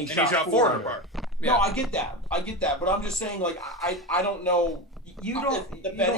he shot 4 under par. Yeah. No, I get that. But I'm just saying, like, I don't know. You don't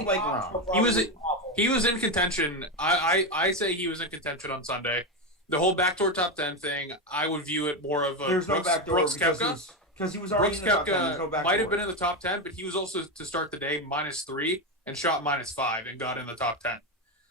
like Rahm. He was in contention. I say he was in contention on Sunday. The whole backdoor top 10 thing, I would view it more of a Brooks Koepka. Because he was already in the top 10. Brooks Koepka might have been in the top 10, but he was also to start the day -3 and shot -5 and got in the top 10.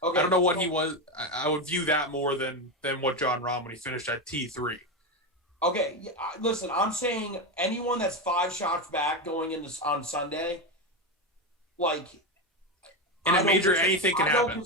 Okay. I don't know what he was. I would view that more than what Jon Rahm when he finished at T3. Okay, listen, I'm saying anyone that's 5 shots back going into on Sunday, like, in a major, anything can happen.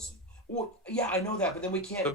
Well, yeah, I know that, but then we can't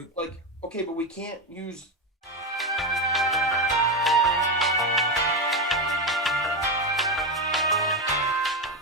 but we can't use.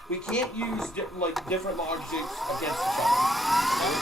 We can't use different logics against each other.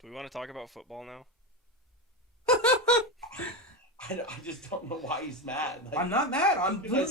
Do we want to talk about football now? I just don't know why he's mad. I'm not mad. We're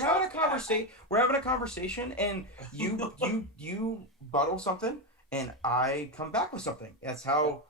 having a conversation. We're having a conversation, and you bottle something, and I come back with something. That's how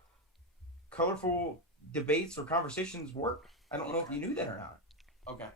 colorful debates or conversations work. I don't know if you knew that or not. Okay.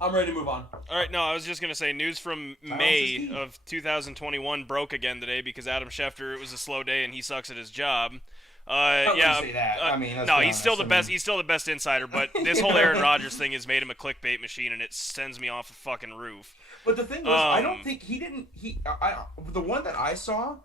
I'm ready to move on. All right, no, I was just going to say news from May of 2021 broke again today because Adam Schefter, it was a slow day and he sucks at his job. Say that. I mean, no, he's still the best. He's still the best insider. But this whole Aaron Rodgers thing has made him a clickbait machine, and it sends me off a fucking roof. But the thing was, I don't think he didn't. The one that I saw,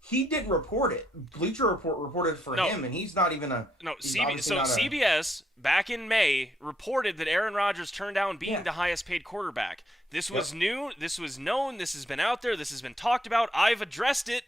he didn't report it. Bleacher Report reported for him, and he's not even a. No, CBS back in May reported that Aaron Rodgers turned down being the highest paid quarterback. This was new. This was known. This has been out there. This has been talked about. I've addressed it.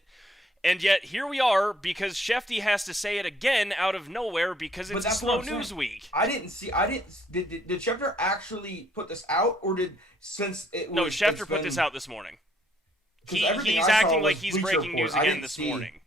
And yet, here we are, because Shefty has to say it again out of nowhere because it's a slow news week. Did Schefter actually put this out, or since it was... No, Schefter put this out this morning. He's acting like he's breaking news again this morning.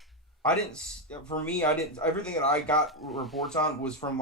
Everything that I got reports on was from,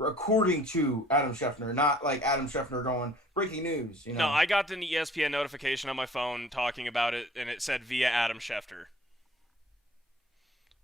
according to Adam Schefter, not like Adam Schefter going, breaking news, No, I got an ESPN notification on my phone talking about it, and it said via Adam Schefter.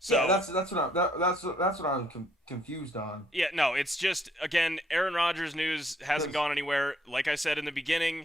So yeah, that's what I'm confused on. Yeah, no, it's just, again, Aaron Rodgers news hasn't gone anywhere. Like I said in the beginning,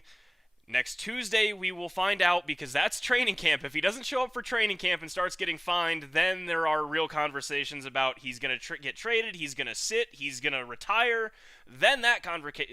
next Tuesday we will find out, because that's training camp. If he doesn't show up for training camp and starts getting fined, then there are real conversations about he's going to get traded, he's going to sit, he's going to retire. Then that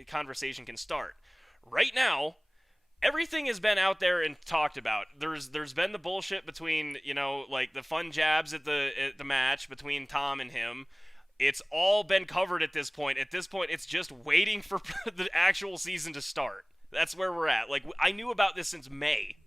conversation can start. Right now, everything has been out there and talked about. There's been the bullshit between, like the fun jabs at the match between Tom and him. It's all been covered at this point. At this point, it's just waiting for the actual season to start. That's where we're at. Like, I knew about this since May.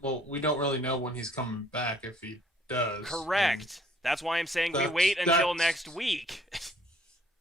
Well, we don't really know when he's coming back, if he does. Correct. That's why I'm saying we wait until next week.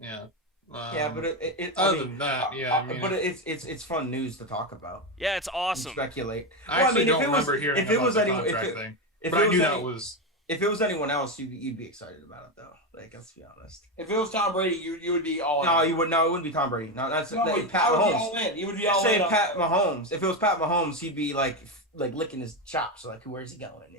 Yeah. Yeah, but than that, yeah. But it's fun news to talk about. Yeah, it's awesome. Speculate. I actually don't remember hearing about the contract thing. But I knew that was. If it was anyone else, you'd be excited about it, though. Like, let's be honest. If it was Tom Brady, you would be all in. No, you would. No, it wouldn't be Tom Brady. No, that's Pat Mahomes. You would be all in. Say Pat Mahomes. If it was Pat Mahomes, he'd be like licking his chops. Like, where's he going?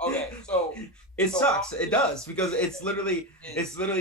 Okay, so it sucks. It does, because it's literally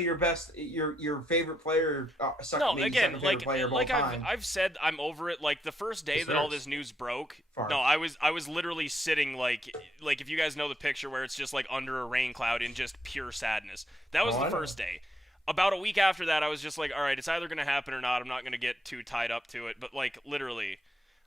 your best, your favorite player. No, again, like I've said, I'm over it. Like the first day that all this news broke. No, I was literally sitting like if you guys know the picture where it's just like under a rain cloud in just pure sadness. That was the first day. About a week after that, I was just like, all right, it's either going to happen or not. I'm not going to get too tied up to it. But like literally,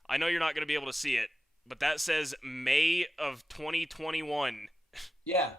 I know you're not going to be able to see it, but that says May of 2021. Yeah.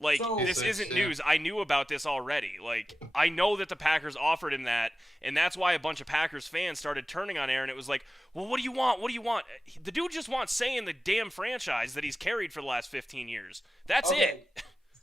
Like, this isn't news. I knew about this already. Like, I know that the Packers offered him that, and that's why a bunch of Packers fans started turning on Aaron. It was like, well, what do you want? What do you want? The dude just wants say in the damn franchise that he's carried for the last 15 years. That's it.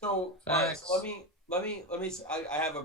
So, so let me. I have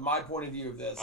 my point of view of this.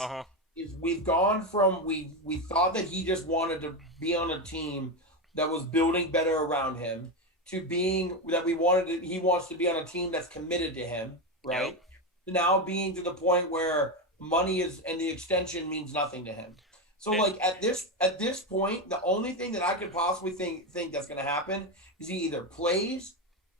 Is we've gone from we thought that he just wanted to be on a team that was building better around him, to being that he wants to be on a team that's committed to him, right? Yep. Now being to the point where money is and the extension means nothing to him. So like at this point, the only thing that I could possibly think that's going to happen is he either plays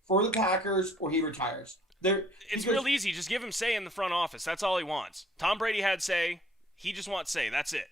for the Packers or he retires. It's real easy. Just give him say in the front office. That's all he wants. Tom Brady had say. He just wants say. That's it.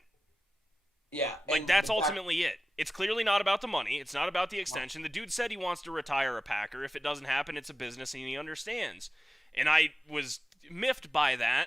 Yeah. Like, that's ultimately it. It's clearly not about the money. It's not about the extension. The dude said he wants to retire a Packer. If it doesn't happen, it's a business, and he understands. And I was miffed by that,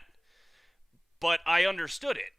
but I understood it.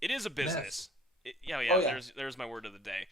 It is a business. There's my word of the day.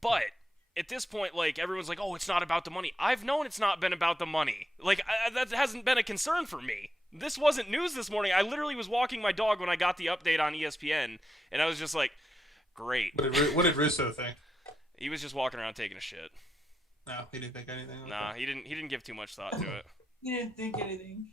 But at this point, like, everyone's like, oh, it's not about the money. I've known it's not been about the money. Like, that hasn't been a concern for me. This wasn't news this morning. I literally was walking my dog when I got the update on ESPN, and I was just like, great. What did Russo think? He was just walking around taking a shit. No, he didn't think anything. Nah, he didn't give too much thought to it. He didn't think anything.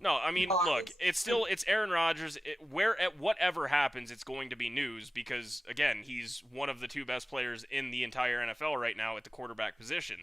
No, I mean, look, it's Aaron Rodgers. Whatever happens, it's going to be news because, again, he's one of the two best players in the entire NFL right now at the quarterback position.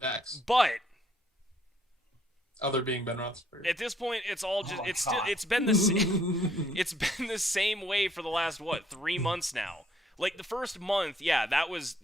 Facts. But other being Ben Roethlisberger. At this point, it's all just it's been the same. It's been the same way for the last 3 months now. Like the first month, yeah, that was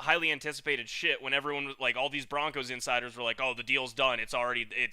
highly anticipated shit when everyone was like, all these Broncos insiders were like, oh, the deal's done, it's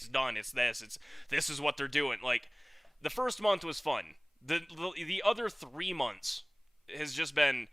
done, this is what they're doing. Like the first month was fun. The other 3 months has just been,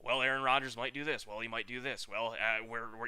well, Aaron Rodgers might do this. Well, he might do this. Well,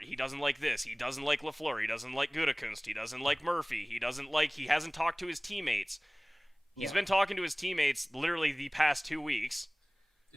he doesn't like this. He doesn't like LaFleur. He doesn't like Gutekunst. He doesn't like Murphy. He hasn't talked to his teammates. He's been talking to his teammates literally the past 2 weeks.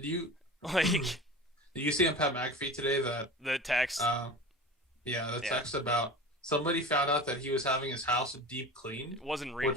Did you see on Pat McAfee today that the text? The text about somebody found out that he was having his house deep cleaned. It wasn't real.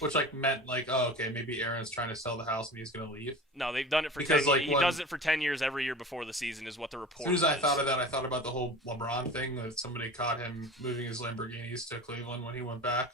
Which meant oh, okay, maybe Aaron's trying to sell the house and he's gonna leave. No, they've done it for 10 years. He does it for 10 years every year before the season is what the report. As soon as I thought of that, I thought about the whole LeBron thing that somebody caught him moving his Lamborghinis to Cleveland when he went back.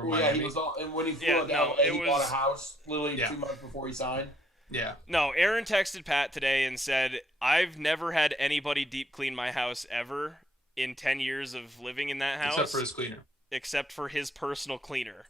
He was and when he flew he bought a house literally 2 months before he signed. Yeah. No, Aaron texted Pat today and said, I've never had anybody deep clean my house ever in 10 years of living in that house. Except for his cleaner. Except for his personal cleaner.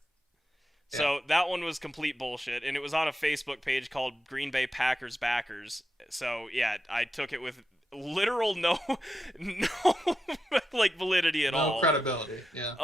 Yeah. So that one was complete bullshit, and it was on a Facebook page called Green Bay Packers Backers. So, yeah, I took it with literal no like validity at all. No credibility. Yeah.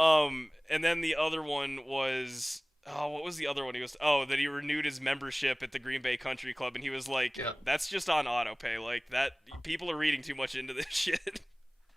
And then the other one was what was the other one? He was that he renewed his membership at the Green Bay Country Club, and he was like, that's just on autopay. Like that, people are reading too much into this shit.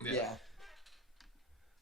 Yeah.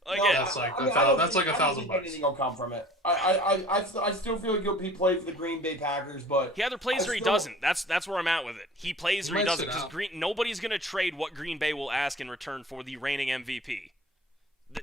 Again, that's like $1,000. I don't think anything will come from it. I still feel like he plays for the Green Bay Packers, but he either plays or he doesn't. That's where I'm at with it. He plays or he doesn't, because nobody's gonna trade what Green Bay will ask in return for the reigning MVP.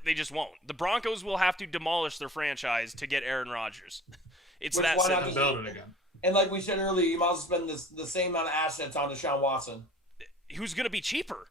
They just won't. The Broncos will have to demolish their franchise to get Aaron Rodgers. It's that simple. Build it again. And like we said earlier, you might as well spend the same amount of assets on Deshaun Watson. Who's gonna be cheaper?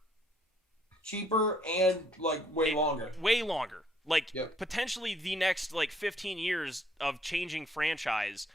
Cheaper and like way longer. Way longer. Like potentially the next 15 years of changing franchise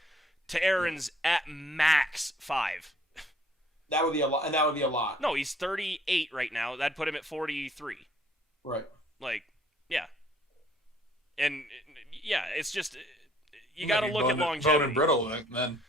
to Aaron's at max 5. That would be a lot, and that would be a lot. No, he's 38 right now. That'd put him at 43. Right. Yeah. And it's just you got to look at longevity. Bone and brittle, then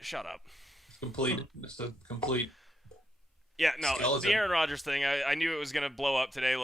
Shut up. Just a complete. Yeah, no, skeleton. The Aaron Rodgers thing, I knew it was going to blow up today.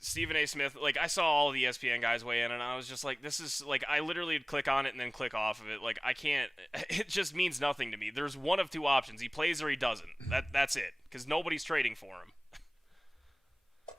Stephen A. Smith, I saw all the ESPN guys weigh in, and I was just like, this is, I literally would click on it and then click off of it. I can't, it just means nothing to me. There's one of two options. He plays or he doesn't. That's it, because nobody's trading for him.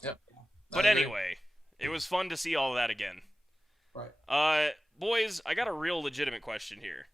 Yep. But anyway, it was fun to see all of that again. Right. Boys, I got a real legitimate question here.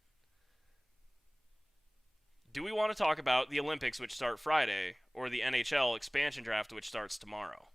Do we want to talk about the Olympics, which start Friday, or the NHL Expansion Draft, which starts tomorrow?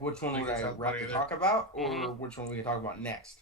Which one would I rather talk about, or which one we can talk about next?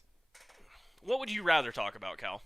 What would you rather talk about, Cal?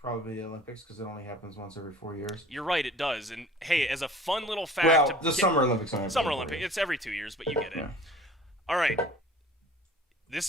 Probably the Olympics, because it only happens once every 4 years. You're right, it does. And hey, as a fun little fact, Summer Olympics. Summer Olympics, it's every 2 years, but you get it. Yeah. All right.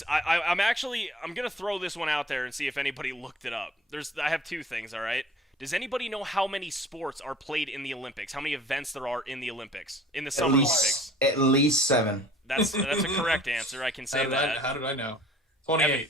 I'm gonna throw this one out there and see if anybody looked it up. I have two things. All right. Does anybody know how many sports are played in the Olympics? How many events there are in the Olympics, in the Summer Olympics? At least 7. That's a correct answer. I can say that. How did I know? 28. Evan.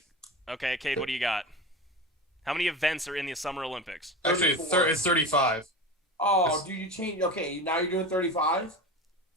Okay, Cade, what do you got? How many events are in the Summer Olympics? Actually, it's 35. Oh, dude, you changed. Okay, now you're doing 35?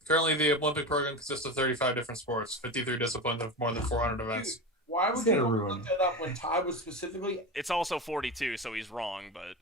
Currently, the Olympic program consists of 35 different sports, 53 disciplines of more than 400 events. Dude, why would you look that up when Ty was specifically... It's also 42, so he's wrong, but...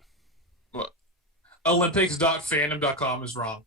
What? Olympics.fandom.com is wrong.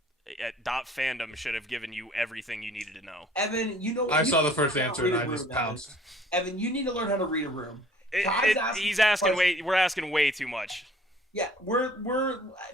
.fandom should have given you everything you needed to know. Evan, I saw the first answer and I just pounced. Evan, you need to learn how to read a room. We're asking way too much. Yeah,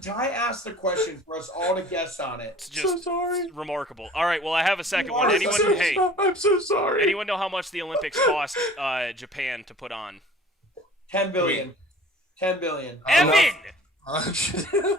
Ty asked the question for us all to guess on it. It's just remarkable. All right, well, I have a second one. I'm so sorry. Anyone know how much the Olympics cost Japan to put on? 10 billion. 10 billion. Evan!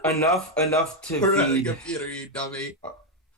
enough to feed computer, you dummy.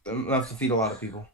Enough to feed a lot of people.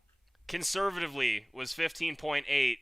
Conservatively was 15.8.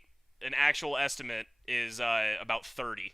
An actual estimate is about 30.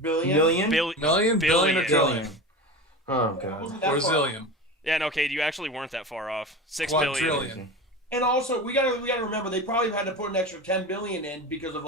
Billion? Billion or trillion? Oh god. Or zillion. Yeah, no, Cade, you actually weren't that far off. 6 billion. Quadrillion. And also, we gotta remember they probably had to put an extra 10 billion in because of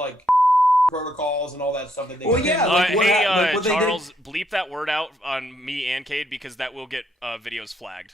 protocols and all that stuff that they. Well, yeah. Charles, bleep that word out on me and Cade because that will get videos flagged.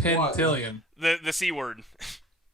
Pentillion. The C word.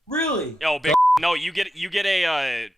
Really? Oh, big. No, you get a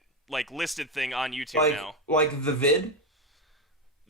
listed thing on YouTube now. Like the vid.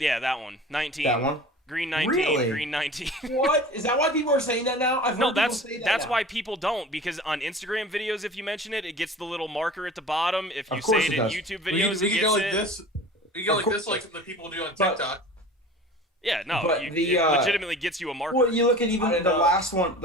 Yeah, that one. 19. That one? Green 19. Really? Green 19. What? Is that why people are saying that now? I've heard people say that that's now. why people don't, because on Instagram videos, if you mention it, it gets the little marker at the bottom. If you say it in YouTube videos, we it gets go like it. this. We go like this, like the people do on TikTok. Yeah, no, it legitimately gets you a marker. Well, you look at even the last one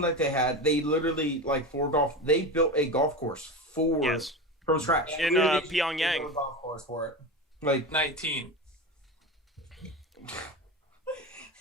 that they had. They literally for golf. They built a golf course from scratch in Pyongyang. A golf course for it. Like 19.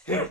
Hey,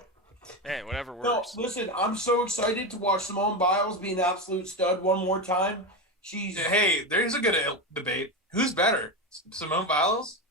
whatever works. No, listen, I'm so excited to watch Simone Biles be an absolute stud one more time. Hey, there's a good debate. Who's better, Simone Biles,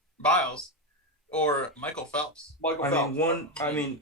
or Michael Phelps? Phelps.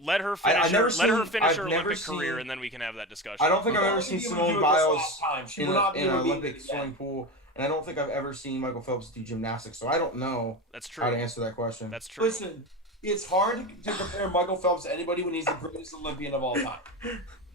Let her finish her Olympic career, and then we can have that discussion. I don't think I've ever seen Simone Biles in an Olympic swimming pool, and I don't think I've ever seen Michael Phelps do gymnastics. So I don't know. That's true. How to answer that question. That's true. Listen, it's hard to compare Michael Phelps to anybody when he's the greatest Olympian of all time.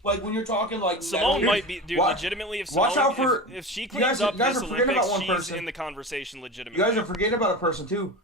like when you're talking like Simone medal- might be, dude. Watch- Legitimately, if watch Simone, out for- if she you cleans guys up are this forgetting Olympics, about one she's person. in the conversation You legitimately. guys are forgetting about a person too.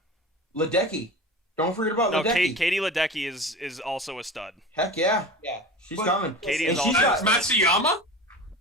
Ledecky. Don't forget about No, Ledecky. Katie Ledecky is also a stud. Heck yeah. Yeah, She's But- coming. Katie And is she's also- got- Matsuyama?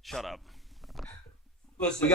Shut up. listen.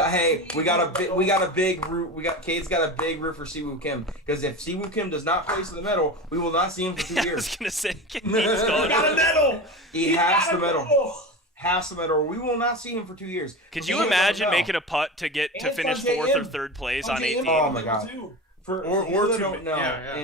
we got a big root. Cade's got a big root for Siwoo Kim, because if Siwoo Kim does not place in the medal, we will not see him for 2 I years. was gonna say He got a medal. He He has got the a medal. Has the medal. We will not see him for 2 years. Could He you has the imagine medal. making a putt to get to And finish Sanjay 4th or Im. 3rd place on Sanjay 18? Im Oh got my a God. medal too. For Or people that two- don't know, yeah.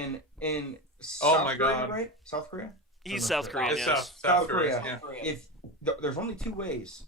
in Oh South my Korea, God. right? South Korea. He's South South Korea. Korean, It's yes. South Korea. Yeah. If there's only two ways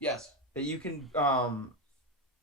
Yes. that you can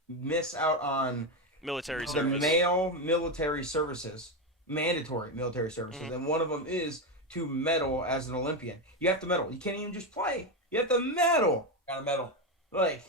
miss out on Military the service. male military services, mandatory military services, Mhm. and one of them is to medal as an Olympian. You have to medal. You can't even just play. You have to medal. Got a medal. Like,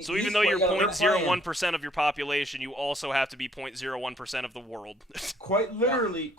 So even he's though you're playing- 0.01% of your population, you also have to be 0.01% of the world. Quite literally,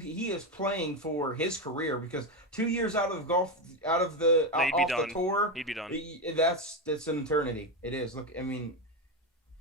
he is playing for his career, because 2 years out of the golf, out of the No, he'd be off done. the tour, He'd be done. that's an eternity. It is. Look, I mean,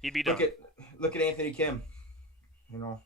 He'd be done. look at Anthony Kim. You know,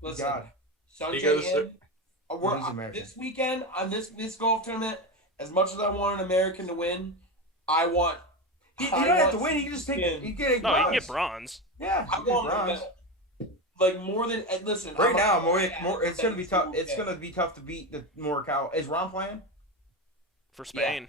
Listen, God, Sanjay goes- Im, He's American. this weekend on this golf tournament, as much as I want an American to win, I want. he I don't have want to win. He can just take. Kim. He can get No, you can get bronze. bronze. Yeah, I he can want get a bronze. medal. Like more than and listen. Right I'm a- now, more. It's gonna be Thanks tough. to It's Kim. gonna be tough to beat the Morikawa. Is Ron playing? For Spain.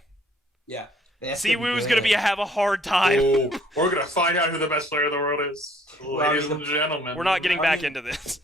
Yeah. That's Siwoo's good. gonna have a hard time. Oh, we're gonna find out who the best player in the world is, Well, I ladies mean, and gentlemen. We're not getting I back mean- into this.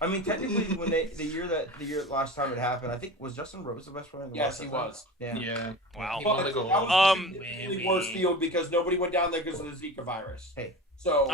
I mean, technically, when the year last time it happened, I think was Justin Rose the best player in the world. Yes, he was. Yeah. Yeah. Wow. He But won the that gold. was a significantly worse field because nobody went down there because of the Zika virus. Hey. So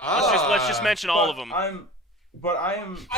Let's just mention all of them. I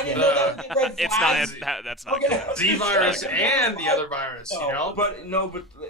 didn't know that was the red It's flags. not. That's not Okay. good. Z virus and the other virus, you No. know? But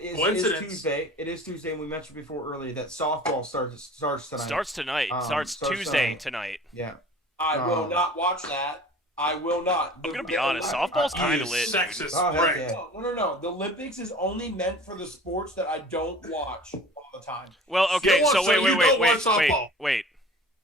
it's Coincidence. Tuesday. It is Tuesday, and we mentioned before earlier that softball starts tonight. Starts tonight. Starts starts Tuesday tonight. Yeah. I will not watch that. I will not. I'm gonna be honest. Softball's kind You of lit. sexist Oh, heck prick. yeah. No. The Olympics is only meant for the sports that I don't watch all the time. Well, okay. You So don't watch wait. softball.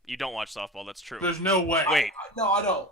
You don't watch softball. That's true. There's no way. Wait. No, I don't.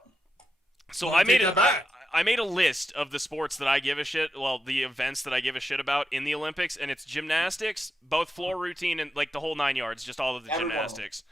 So Well, I made take a that back. I made a list of the sports that I give a shit. Well, the events that I give a shit about in the Olympics, and it's gymnastics, both floor routine and like the whole 9 yards, just all of the Every one of them. gymnastics.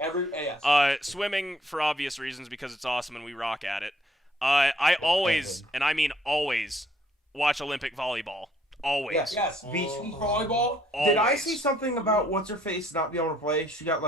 Yes. Swimming for obvious reasons because it's awesome and we rock at it. I always, and I mean always, watch Olympic volleyball. Always. Yes. Yes. Beach volleyball. Did I Always. see something about what's her face not be able to play? She got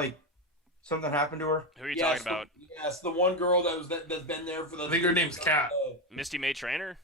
something happened to her. Who are you Yes, talking about? Yes, the one girl that's been there for the. I think her name's Kat. Misty May Trainer?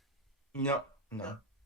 No.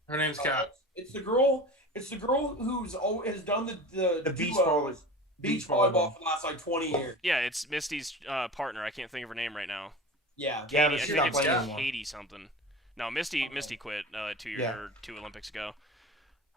Her name's Kat. It's the girl. It's the girl who's has done the Beach duos, beach volleyball volleyball. for the last 20 years. Yeah, it's Misty's partner. I can't think of her name right now. Yeah. Yeah, Katie, but I she's think not it's playing anymore. Katie something. No, Misty quit 2 years Yeah. or 2 Olympics ago.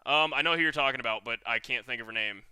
I know who you're talking about, but I can't think of her name.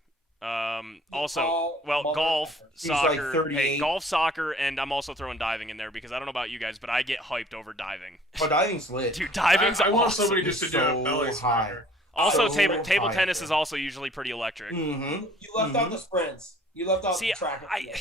Also, golf, She's like soccer, 38. golf, soccer, and I'm also throwing diving in there because I don't know about you guys, but I get hyped over diving. Oh, diving's lit. Dude, diving's I want awesome. somebody just to do So a belly high. smacker. Also, so table high, tennis bro. is also usually pretty electric. Mm-hmm. You left out the sprints. You left out See, the track. and field.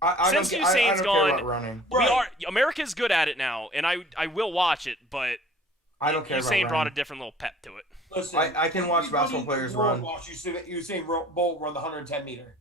I Since don't, I Usain's don't gone, care about running. Right. America's good at it now, and I will watch it, but I don't care Usain about brought a running. different little pep to it. Listen, I can watch everybody basketball in the players world run. Watched Usain Bolt run the 110 meter.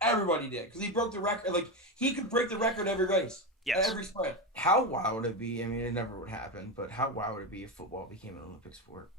Everybody did because he broke the record. Like he could break the record every race, Yes. every sprint. How wild would it be? I mean, it never would happen, but how wild would it be if football became an Olympic sport?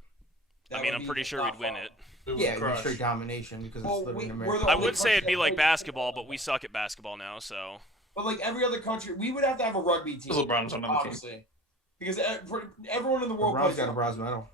I mean, I'm pretty sure we'd win it. It would Yeah, it'd be crush. straight domination because Well, it's literally in we're America. the I only would say it'd be country like that plays basketball, but we suck at basketball now, so. But like every other country, we would have to have a rugby team. Because LeBron's on the team. Honestly, because everyone in the world LeBron's plays. got a bronze medal.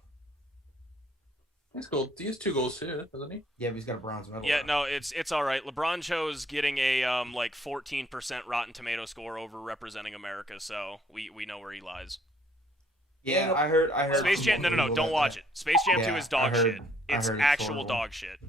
He's cool. He has 2 goals too, doesn't he? Yeah, but he's got a bronze medal. Yeah, no, it's all right. LeBron chose getting a 14% Rotten Tomato score over representing America, so we know where he lies. Yeah, I heard. Space Jam, no, unbelievable don't that- watch it. Space Jam 2 Yeah, is dog I heard- shit. I It's heard it's actual horrible. dog shit.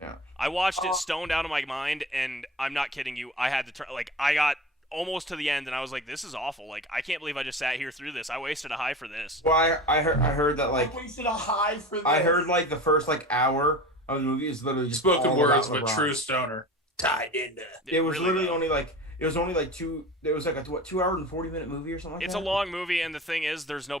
Yeah. I watched it stoned out of my mind, and I'm not kidding you. I had to try. Like, I got almost to the end, and I was like, this is awful. Like, I can't believe I just sat here through this. I wasted a high for this. Well, I heard that like I wasted a high for this. I heard like the first like hour of the movie is literally just Spoken all words about of a LeBron. true stoner. Tied into. It was really literally though. only like it was only like two. It was like a 2 hour and 40-minute movie or something like It's that. a long movie, and the thing is, there's no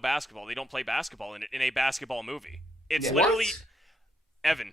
basketball. They don't play basketball in a basketball movie. It's Yeah. literally What? Evan.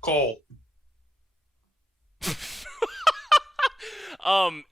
Cole.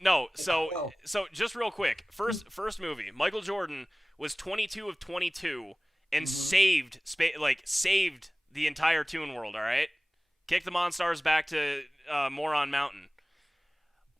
No. So just real quick. First movie. Michael Jordan was 22 of 22 and saved the entire Toon World. All right, kicked the Monstars back to Moron Mountain.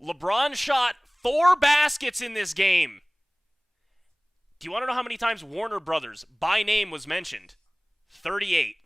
LeBron shot 4 baskets in this game. Do you want to know how many times Warner Brothers by name was mentioned? 38.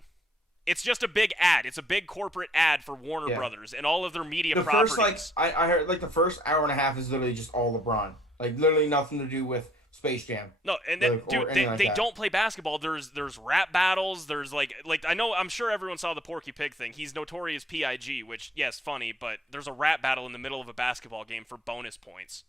It's just a big ad. It's a big corporate ad for Warner Brothers and all of their media properties. First, like, I heard, like, the first hour and a half is literally just all LeBron. Like, literally nothing to do with Space Jam. No, and then, they don't play basketball. There's rap battles. There's, like, I'm sure everyone saw the Porky Pig thing. He's notorious P.I.G., which, yes, funny, but there's a rap battle in the middle of a basketball game for bonus points.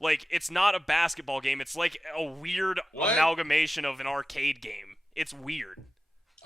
Like, it's not a basketball game. It's like a weird amalgamation of an arcade game. It's weird.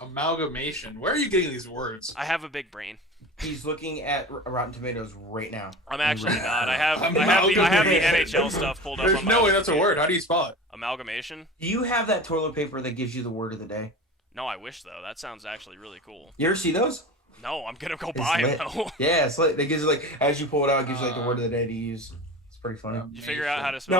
Amalgamation. Where are you getting these words? I have a big brain. He's looking at Rotten Tomatoes right now. I'm actually not. I have the NHL stuff pulled up. There's on my no way that's a computer. word. How do you spell it? Amalgamation? Do you have that toilet paper that gives you the word of the day? No, I wish though. That sounds actually really cool. You ever see those? No, I'm gonna go It's buy them lit. though. Yeah, it's like it gives you like as you pull it out, it gives you like the word of the day to use. It's pretty funny. You figure out how to spell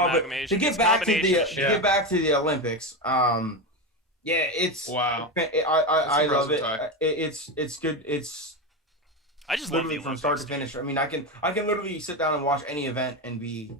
No, but amalgamation. to get It's back to combination the of shit. get back to the Olympics, yeah, it's Wow. I love it. Ty. It's good. It's I just love the literally from Olympics, start to dude. finish. I mean, I can literally sit down and watch any event and be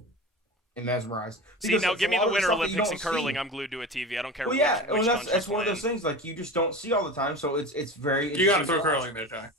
mesmerized. See, Because now it's give a me lot the of Winter stuff that you Olympics in don't see. curling. I'm glued to a TV. I don't care Well, yeah, which well, that's country's one of those playing. things like you just don't see all the time. So it's very. You got to interesting throw watch. curling there, Ty.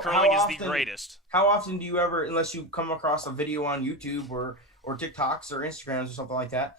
Curling is often, the greatest. How often do you ever, unless you come across a video on YouTube or TikToks or Instagrams or something like that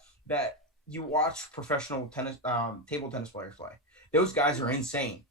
you watch professional tennis, table tennis players play? Those guys are insane.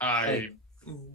I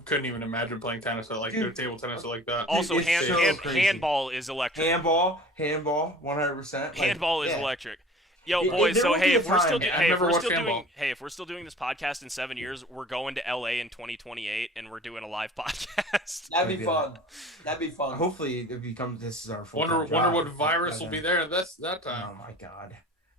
couldn't even imagine playing tennis at Dude. table tennis like that. Also, It's so crazy. handball is electric. Handball, 100%. Handball is electric. Yo, There boys. So will be hey, a if we're still time, man. I've never watched handball. if we're still doing this podcast in 7 years, we're going to LA in 2028, and we're doing a live podcast. That'd be fun. That'd be fun. Hopefully, it becomes this is our full. Wonder what virus will be there that time. Oh my god,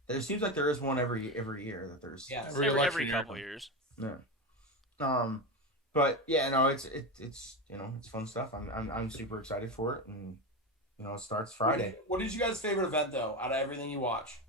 there seems like there is one every year that there's. Yeah. Every every election year. couple years. Yeah. But yeah, no, it's it's fun stuff. I'm super excited for it, and it starts Friday. What is you guys' favorite event though? Out of everything you watch,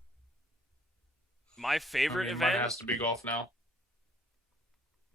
My favorite Mine event. has to be golf now.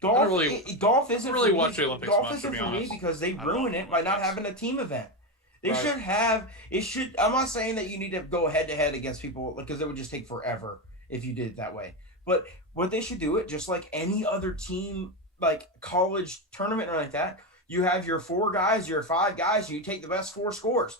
Golf, golf isn't really for watch me. the Olympics Golf much, to isn't be for me honest. because they I ruin love it by not Olympics. having a team event. They Right. should have. It should. I'm not saying that you need to go head to head against people because it would just take forever if you did it that way. But what they should do it just like any other team, like college tournament or like that. You have your 4 guys, your 5 guys, and you take the best 4 scores.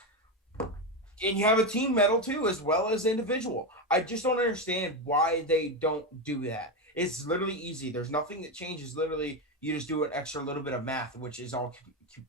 And you have a team medal too, as well as individual. I just don't understand why they don't do that. It's literally easy. There's nothing that changes. Literally, you just do an extra little bit of math, which is all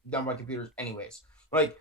done by computers anyways. Like,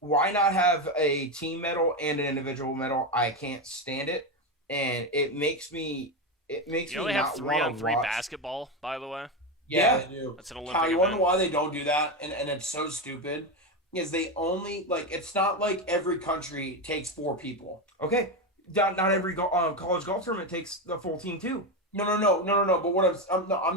why not have a team medal and an individual medal? I can't stand it. And it makes me You only have 3-on-3 basketball, by the way. yeah, they do. That's an Olympic Kyle, you want to event. know why they don't do that? And it's so stupid. Is they only it's not like every country takes 4 people. Okay. Not every college golf tournament takes the full team too. No. But what I'm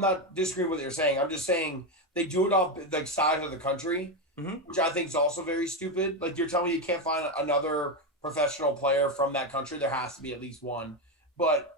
not disagreeing with what you're saying. I'm just saying they do it off like size of the country, which I think is also very stupid. Like you're telling me you can't find another professional player from that country. There has to be at least one. But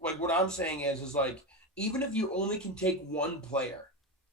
like what I'm saying is like even if you only can take 1 player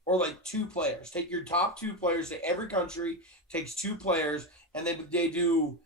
or like 2 players, take your top 2 players. Say every country takes 2 players, and then they do.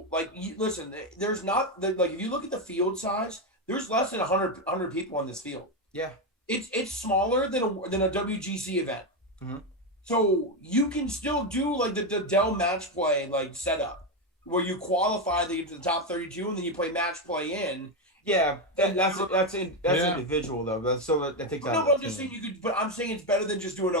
Listen, there's not like if you look at the field size, there's less than 100 people on this field. Yeah, it's smaller than a WGC event. Mhm. So you can still do like the Dell match play like setup where you qualify to get to the top 32 and then you play match play in. Yeah, that's individual though. I think that. No, but I'm just saying you could. But I'm saying it's better than just doing a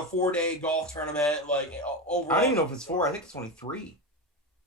4-day golf tournament. Like overall, I don't even know if it's 4. I think it's only 3.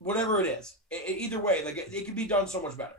Whatever it is, either way, like it can be done so much better.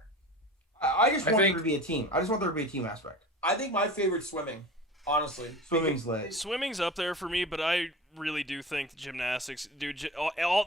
I just want there to be a team. I just want there to be a team aspect. I think my favorite swimming, honestly. Swimming's lit. Swimming's up there for me, but I really do think gymnastics, dude.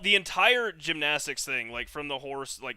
The entire gymnastics thing, like from the horse, like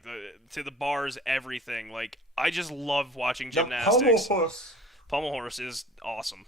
to the bars, everything. Like I just love watching gymnastics. Pommel horse is awesome.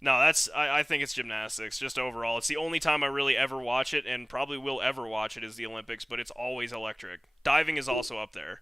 No, I think it's gymnastics, just overall. It's the only time I really ever watch it, and probably will ever watch it, is the Olympics, but it's always electric. Diving is also up there.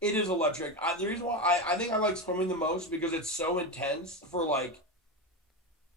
It is electric. The reason why I think I like swimming the most because it's so intense for like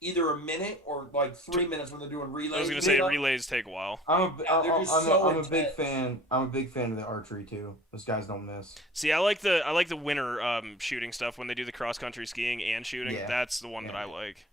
either a minute or like 3 minutes when they're doing relays. I was gonna say relays take a while. I'm a big fan. I'm a big fan of the archery too. Those guys don't miss. See, I like the winter shooting stuff when they do the cross country skiing and shooting. Yeah. That's the one that I like.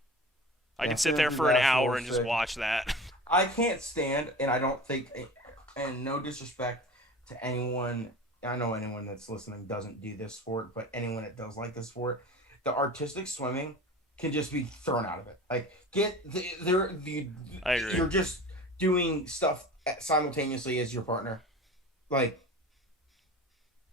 I can sit there for an hour and just watch that. I can't stand, and I don't think, and no disrespect to anyone. I know anyone that's listening doesn't do this sport, but anyone that does like this sport, the artistic swimming can just be thrown out of it. Like, I agree. You're just doing stuff simultaneously as your partner. Like,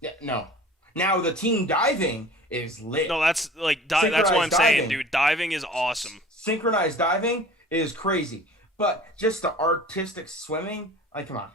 yeah, no. Now the team diving is lit. No, that's like that's what I'm saying, dude. Diving is awesome. Synchronized diving is crazy, but just the artistic swimming, like, come on,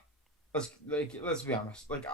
let's be honest. Like,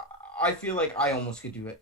I feel like I almost could do it.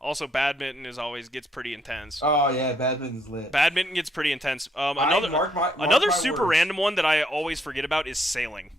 Also, badminton gets pretty intense. Oh yeah, badminton's lit. Badminton gets pretty intense. Another super random one that I always forget about is sailing.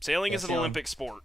Sailing is an Olympic sport.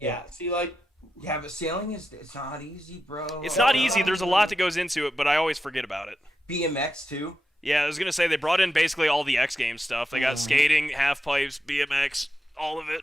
Yeah, see, like, yeah, but sailing it's not easy, bro. It's not easy. There's a lot that goes into it, but I always forget about it. BMX too. Yeah, I was gonna say they brought in basically all the X Games stuff. They got skating, half pipes, BMX, all of it.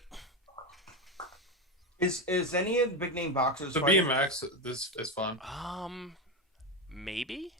Is any of the big name boxers? The BMX is fun. Maybe.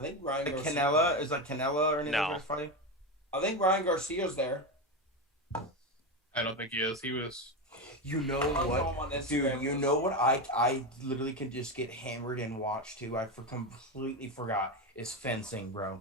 I think Ryan Garcia. Canella is like Canella or anything? No. Fighting? I think Ryan Garcia's there. I don't think he is. He was. You know what, dude? You know what? I literally can just get hammered and watch too. I completely forgot. Is fencing, bro.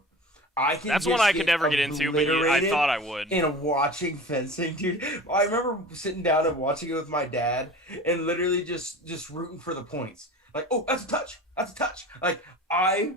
That's one I could never get into, but I thought I would. And watching fencing, dude. I remember sitting down and watching it with my dad, and literally just rooting for the points. Like, oh, that's a touch. That's a touch. Like, I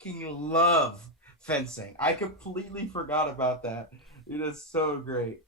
can love fencing. I completely forgot about that. It is so great.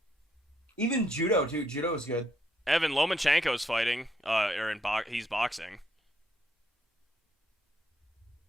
Even judo too. Judo is good. Evan Lomachenko's fighting. He's boxing.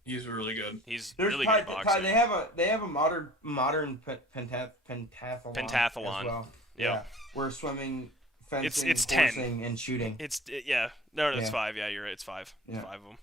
He's really good. He's really good at boxing. They have a modern pentathlon. Pentathlon. As well. Yeah. Where swimming, fencing, it's horsing, 10. and shooting. It's 5. Yeah, you're right. It's 5. Yeah. 5 of them.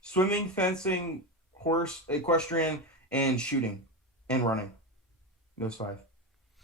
Swimming, fencing, horse, equestrian, and shooting, and running. Those 5.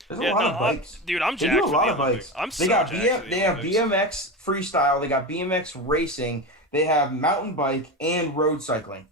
There's a lot of bikes. Dude, I'm jacked for the Olympics. They have BMX freestyle. They got BMX racing. They have mountain bike and road cycling.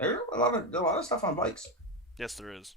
There's a lot of stuff on bikes. Yes, there is.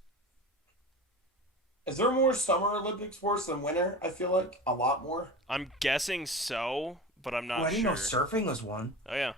Is there more Summer Olympic sports than winter? I feel like a lot more. I'm guessing so, but I'm not sure. I didn't know surfing was one. Oh yeah.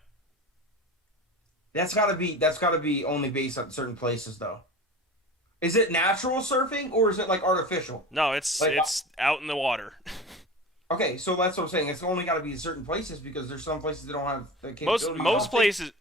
That's gotta be only based on certain places though. Is it natural surfing or is it like artificial? No, it's out in the water. Okay, so that's what I'm saying. It's only got to be in certain places because there's some places that don't have the capability. Most places.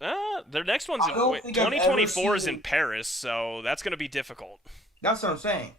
Their next one's in 2024 is in Paris, so that's going to be difficult. That's what I'm saying.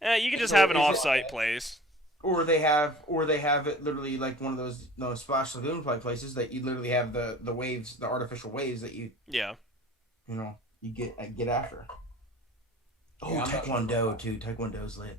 You can just have an off-site place. Or they have it literally like one of those splash lagoon play places that you literally have the waves, the artificial waves that you you get after. Oh, yeah, Taekwondo too. Taekwondo's lit.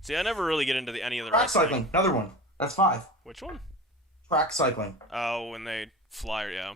See, I never really get into any of the track cycling. Another one. That's 5. Which one? Track cycling. Oh, when they fly, yeah.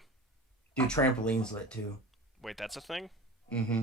Dude, trampoline's lit too. Wait, that's a thing? Mm-hmm.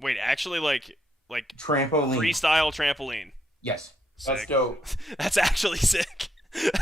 Wait, actually, like trampoline. Freestyle trampoline. Yes. Sick. That's dope. That's actually sick.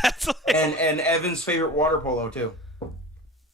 That's like... and Evan's favorite water polo too.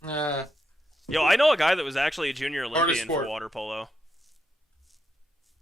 Yo, I know a guy that was actually a junior Olympian for water polo.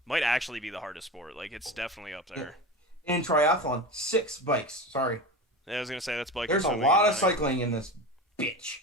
Might actually be the hardest sport. Like, it's definitely up there. In triathlon, 6 bikes. Sorry. Yeah, I was gonna say that's bike. There's a lot of cycling in this bitch.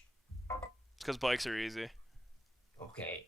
because bikes are easy. Okay.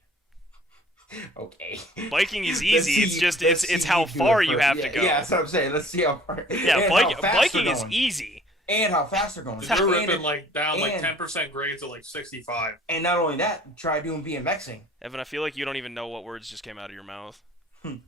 Biking is easy. It's how far you have to go. Yeah, that's what I'm saying. Let's see how far. Yeah, biking is easy. And how fast they're going. You're ripping down 10% grades at 65. And not only that, try doing BMXing. Evan, I feel like you don't even know what words just came out of your mouth. And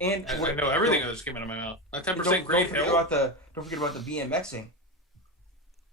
I know everything that just came out of my mouth. A 10% grade hill. Don't forget about the BMXing.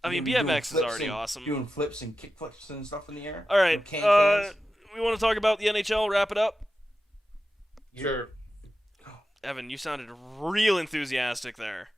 I mean, BMX is already awesome. Doing flips and kick flips and stuff in the air. All right. We want to talk about the NHL, wrap it up? Sure. Evan, you sounded real enthusiastic there.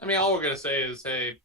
I mean, all we're going to say is, hey,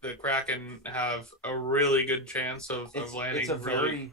the Kraken have a really good chance of landing. It's a very...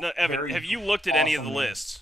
No, Evan, have you looked at any of the lists?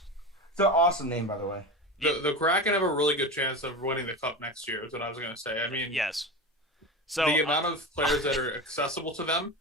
It's an awesome name, by the way. The Kraken have a really good chance of winning the Cup next year, is what I was going to say. I mean... Yes. So the amount of players that are accessible to them.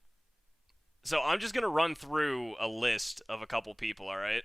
So I'm just going to run through a list of a couple people, all right?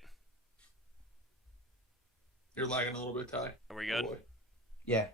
You're lagging a little bit, Ty. Are we good? Yeah.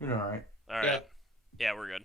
You're all right. All right. Yeah, we're good.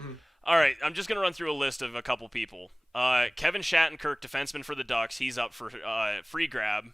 Mm-hmm. All right, I'm just going to run through a list of a couple people. Kevin Shattenkirk, defenseman for the Ducks. He's up for free grab.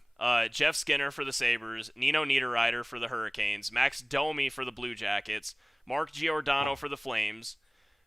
Jeff Skinner for the Sabres. Nino Niederreiter for the Hurricanes. Max Domi for the Blue Jackets. Mark Giordano for the Flames.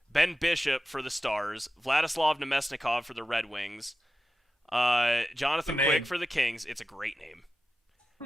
Ben Bishop for the Stars. Vladislav Nemesnikov for the Red Wings. Jonathan Quick for the Kings. It's a great name.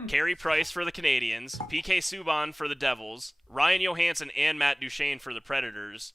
Carey Price for the Canadiens. PK Subban for the Devils. Ryan Johansson and Matt Duchene for the Predators.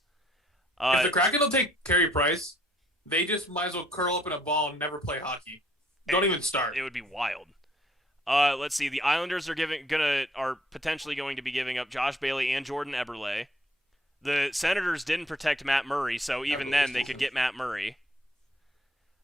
If the Kraken don't take Carey Price, they just might as well curl up in a ball and never play hockey. Don't even start. It would be wild. Let's see. The Islanders are potentially going to be giving up Josh Bailey and Jordan Eberle. The Senators didn't protect Matt Murray, so even then they could get Matt Murray.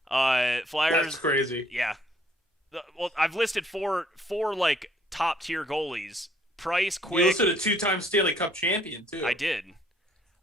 Flyers. That's crazy. Yeah. Well, I've listed four top tier goalies. Price, Quick. You listed a 2-time Stanley Cup champion too. I did.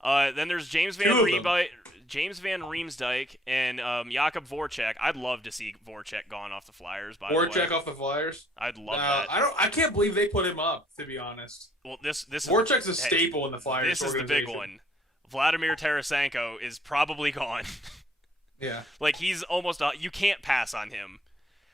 Then there's James Van Riemsdyk and Jakub Voracek. I'd love to see Voracek gone off the Flyers. By the way, Voracek off the Flyers. I'd love that. I can't believe they put him up. To be honest. Well, this Voracek's a staple in the Flyers. This is the big one. Vladimir Tarasenko is probably gone. Yeah. He's almost. You can't pass on him.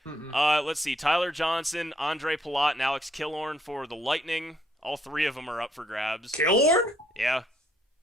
Let's see. Tyler Johnson, Andre Palat, and Alex Killorn for the Lightning. All three of them are up for grabs. Killorn? Yeah.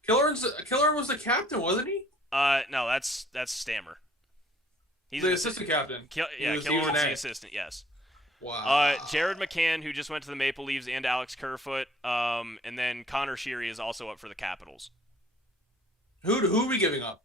Killorn was the captain, wasn't he? No, that's Stammer. He's the assistant captain. Killorn's the assistant. Yes. Wow. Jared McCann, who just went to the Maple Leafs, and Alex Kerfoot. And then Connor Sheary is also up for the Capitals. Who are we giving up?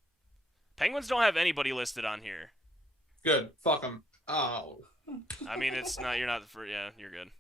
Penguins don't have anybody listed on here. Good. Fuck them. Oh. I mean, it's not. You're not the first. Yeah, you're good.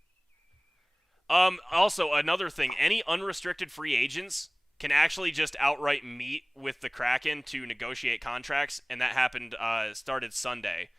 Also, another thing: any unrestricted free agents can actually just outright meet with the Kraken to negotiate contracts, and that happened. Started Sunday.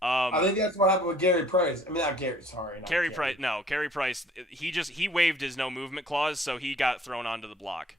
I think that's what happened with Gary Price. I mean, not Gary. Sorry, not Carey Price. No, Carey Price. He waived his no movement clause, so he got thrown onto the block.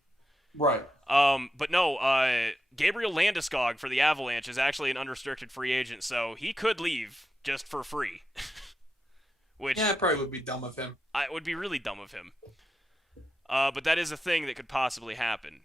Right. But no, Gabriel Landeskog for the Avalanche is actually an unrestricted free agent, so he could leave just for free. Which it probably would be dumb of him. It would be really dumb of him. But that is a thing that could possibly happen.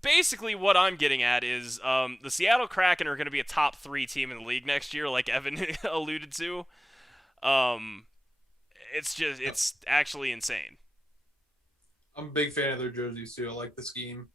Basically, what I'm getting at is the Seattle Kraken are going to be a top 3 team in the league next year, like Evan alluded to. It's actually insane. I'm a big fan of their jerseys too. I like the scheme.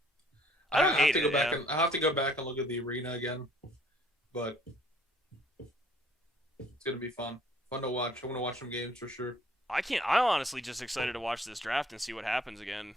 I don't hate it. I have to go back and look at the arena again, but it's gonna be fun to watch. I want to watch some games for sure. I'm honestly just excited to watch this draft and see what happens again.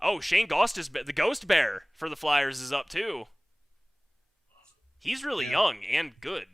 Oh, Shane Gost the Ghost Bear for the Flyers is up too. He's really young and good.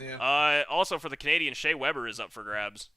Yeah. Also for the Canadians, Shea Weber is up for grabs.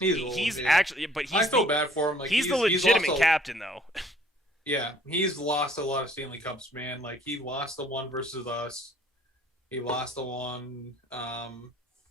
He's actually, but I feel bad for him. He's the legitimate captain, though. Yeah, he's lost a lot of Stanley Cups, man. He lost the one versus us. He lost the one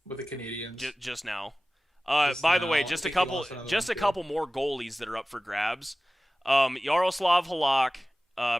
with the Canadians just now. By the way, just a couple more goalies that are up for grabs. Yaroslav Halak,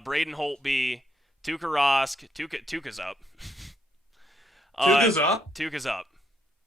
Braden Holtby, Tuukka Rask. Tuukka's up. Tuukka's up? Tuukka's up.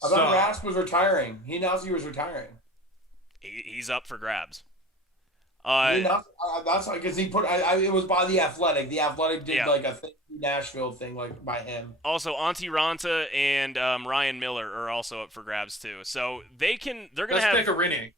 I thought Rask was retiring. He announced he was retiring. He's up for grabs. That's because he put. It was by the Athletic. The Athletic did like a Nashville thing, like by him. Also, Antti Ranta and Ryan Miller are also up for grabs too. So they're gonna Let's have. pick a Rene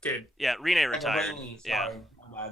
kid. Yeah, Rene retired. Sorry, my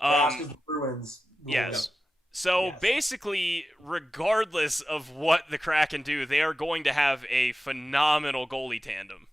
bad. The Bruins. Yes. So basically, regardless of what the Kraken do, they are going to have a phenomenal goalie tandem.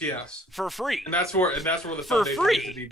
Yes. For free. And that's where the for foundation free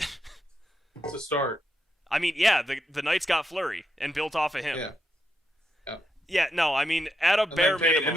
to start. I mean, yeah, the Knights got Fleury and built off of him. Yeah. Yeah. No, I mean, at a bare minimum. And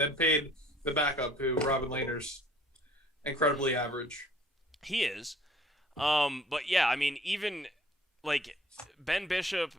then paid the backup who Robin Lehner's incredibly average. He is. But yeah, I mean, even like Ben Bishop,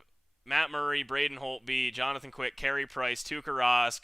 Matt Murray, Braden Holtby, Jonathan Quick, Carey Price, Tuukka Rask.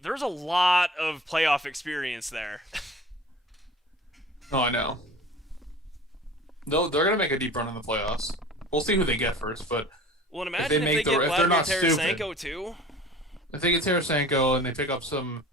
There's a lot of playoff experience there. Oh, I know. They're gonna make a deep run in the playoffs. We'll see who they get first, but well, imagine if they get Vladimir Tarasenko too. If they get Tarasenko and they pick up some,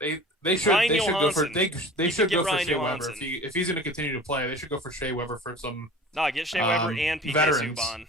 they should go for Shea Weber if he's gonna continue to play. They should go for Shea Weber for some. No, get Shea Weber and PK Subban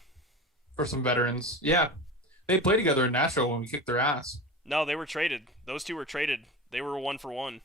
for some veterans. Yeah, they played together in Nashville when we kicked their ass. No, they were traded. Those two were traded. They were a 1-for-1.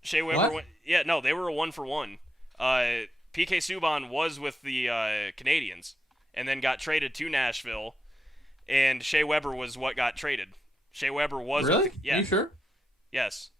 Shea Weber they were a 1-for-1. PK Subban was with the Canadiens and then got traded to Nashville, and Shea Weber was what got traded. Shea Weber was really? Are you sure? Yes.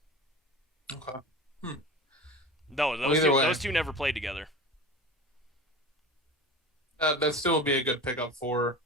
Okay. No, those two never played together. That still would be a good pickup for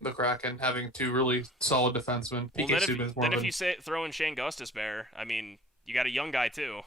the Kraken, having two really solid defensemen. Then if you throw in Shane Gostisbehere, I mean, you got a young guy too.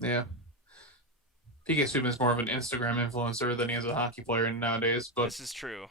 Yeah. PK Subban's more of an Instagram influencer than he is a hockey player nowadays. But this is true.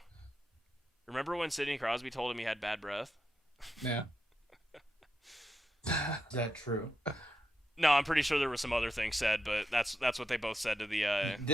Remember when Sidney Crosby told him he had bad breath? Yeah. Is that true? No, I'm pretty sure there was some other things said, but that's what they both said to the. If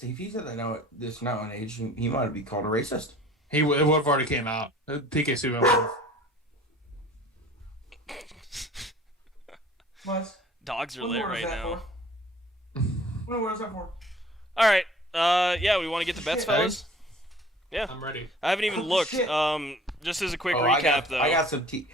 he said that now at this now an age, he might be called a racist. It would have already came out. PK Subban would have. What? Dogs are lit right now. What was that for? All right. We want to get the bets, fellas. Yeah. I'm ready. I haven't even looked. Just as a quick recap, though. I got some tea.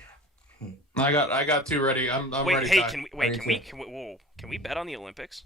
I got two ready. I'm ready. Hey, can we bet on the Olympics?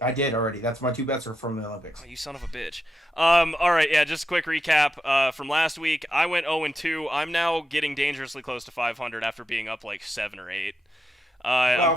I did already. That's my two bets are from the Olympics. Oh, you son of a bitch. All right, yeah, just a quick recap from last week. I went 0-2. I'm now getting dangerously close to 500 after being up like 7 or 8.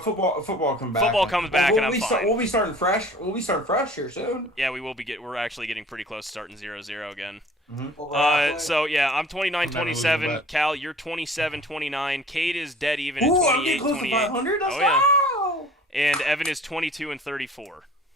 Football comes back. Football comes back, and I'm fine. We'll be starting fresh. We'll be starting fresh here soon. Yeah, we will be. We're actually getting pretty close to starting 0-0 again. Mm-hmm. So yeah, I'm 29-27. Cal, you're 27-29. Kate is dead even at 28-28. I'm getting close to 500. Let's go. And Evan is 22-34.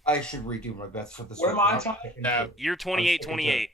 I should redo my bets for this. What am I talking? You're 28-28.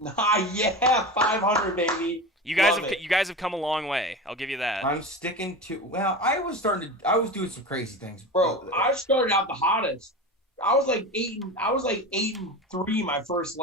Yeah, 500, baby. You guys have come a long way. I'll give you that. I'm sticking to. Well, I was doing some crazy things, bro. I started out the hottest. I was like 8-3 my first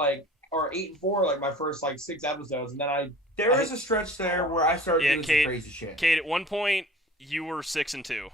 or 8-4 my first 6 episodes, and then there was a stretch there where I started doing some crazy shit. Kate, at one point you were 6-2.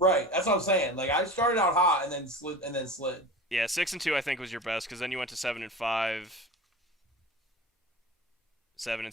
Right, that's what I'm saying. I started out hot and then slid. Yeah, 6-2 I think was your best because then you went to 7-5. 7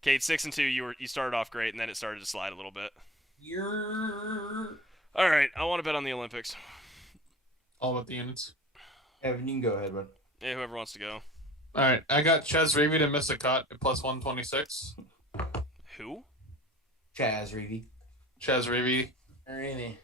Kate, 6-2. You started off great and then it started to slide a little bit. All right, I want to bet on the Olympics. All about the units. Evan, you can go ahead, bud. Yeah, whoever wants to go. All right, I got Ches Reavie to miss a cut at plus 126. Who? Ches Reavie. Really?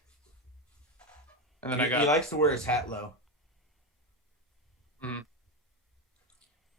And then he likes to wear his hat low. Mm-hmm.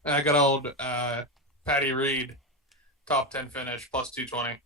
And I got old Patty Reed, top 10 finish, plus 220.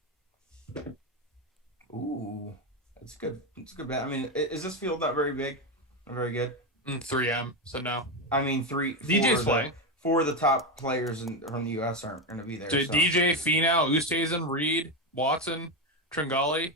Ooh, that's good. It's a good bet. I mean, is this field not very big? Not very good? 3M, so no. I mean, DJ's playing. 4 of the top players from the U.S. aren't going to be there. So. DJ, Finau, Oosthuizen, Reed, Watson, Tringali.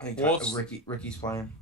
I think Ricky's playing.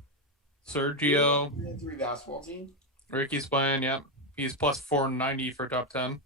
Sergio. 3 basketball team. Ricky's playing, yep. He's plus 490 for top 10.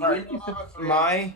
All right. My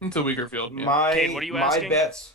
It's a weaker field. Yeah. Kate, what are you asking? My bets.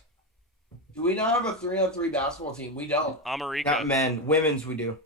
Do we not have a 3-on-3 basketball team? We don't. America. Not men. Women's we do.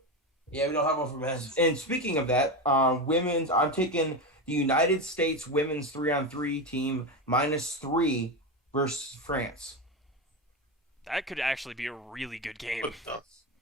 Yeah, we don't have one for men. And speaking of that, women's, I'm taking the United States women's 3-on-3 team -3 versus France. That could actually be a really good game.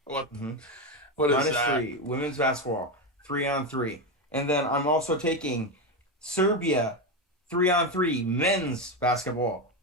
What is that? -3 women's basketball 3-on-3, and then I'm also taking Serbia 3-on-3 men's basketball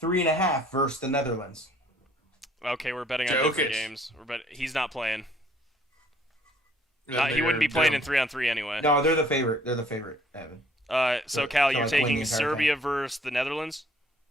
3.5 versus the Netherlands. Okay, we're betting on different games. He's not playing. He wouldn't be playing in 3-on-3 anyway. No, they're the favorite. They're the favorite, Evan. So Cal, you're like win taking the entire Serbia thing. versus the Netherlands?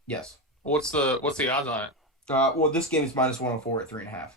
Yes. What's the odds on it? Well, this game is -104 at 3.5.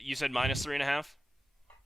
You said -3.5?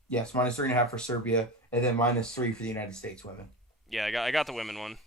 Yes, -3.5 for Serbia, and then -3 for the United States women. Yeah, I got the women one.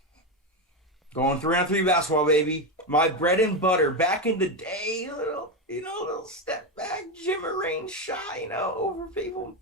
Going 3-on-3 basketball, baby. My bread and butter. Back in the day, a little step back, Jimmer range shot, over people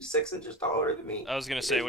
6 inches taller than me. I was gonna say,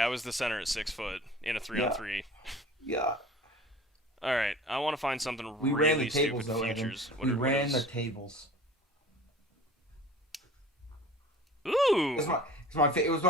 I was the center at 6 foot in a 3-on-3. Yeah. All right, I want to find something We really ran the tables, stupid though, futures. Evan. We ran the tables. Ooh. It was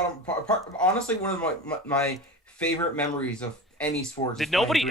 honestly one of my favorite memories of any sports. Did nobody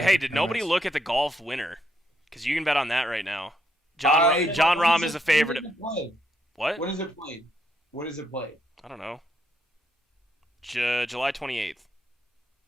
look at the golf winner? Because you can bet on that right now. John Rahm is a favorite. What? When is it played? I don't know. July 28th.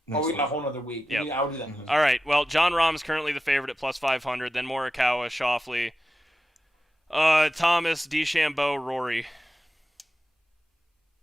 We got a whole other week. Yep. I'll do that. All right. Well, John Rahm is currently the favorite at +500. Then Morikawa, Schauffele, Thomas, DeChambeau, Rory.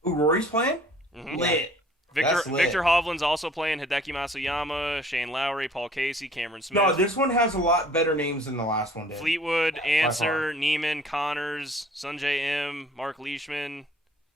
Ooh, Rory's playing? Mm-hmm. Lit. Victor Hovland's also playing. Hideki Matsuyama, Shane Lowry, Paul Casey, Cameron Smith. No, this one has a lot better names than the last one did. Fleetwood, Answer, Neiman, Connors, Sunjay M, Mark Leishman,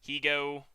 Higo.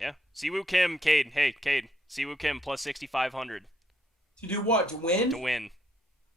Yeah. Siwoo Kim, Cade. Hey, Cade. Siwoo Kim +6,500. To do what? To win? To win.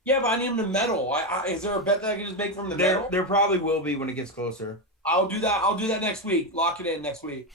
Yeah, but I need him to medal. Is there a bet that I can just make from the medal? There probably will be when it gets closer. I'll do that next week. Lock it in next week.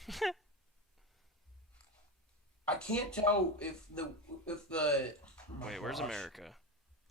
I can't tell if the Wait, where's America?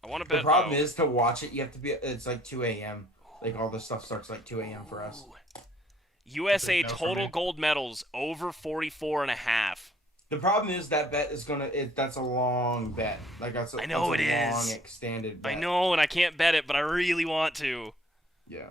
I want to bet. The problem is to watch it. You have to be. It's like 2 a.m. Like all this stuff starts like 2 a.m. for us. USA total gold medals over 44.5. The problem is that bet is that's a long bet. Like that's a, I know that's it a is. long extended bet. I know, and I can't bet it, but I really want to. Yeah.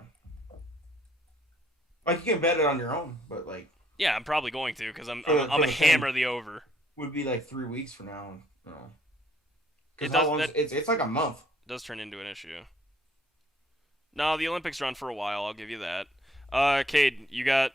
Like you can bet it on your own, but like. Yeah, I'm probably going to because I'm a hammer the over. Would be like 3 weeks from now. No. It's like a month. It does turn into an issue. No, the Olympics run for a while. I'll give you that. Cade, you got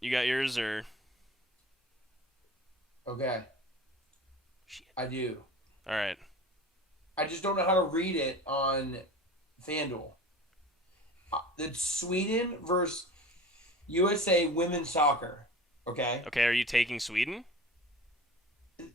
yours or? Okay. Shit. I do. All right. I just don't know how to read it on FanDuel. It's Sweden versus USA women's soccer. Okay. Okay. Are you taking Sweden?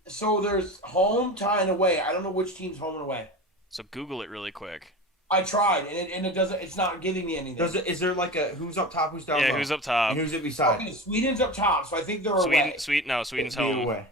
So there's home, tie, and away. I don't know which team's home and away. So Google it really quick. I tried, and it doesn't. It's not giving me anything. Is there like a who's up top, who's down low? Yeah, who's up top? And who's it beside? Okay, Sweden's up top, so I think they're away. Sweden's home. Away.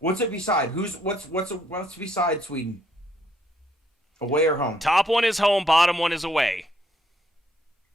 What's it beside? What's beside Sweden? Away or home? Top one is home. Bottom one is away.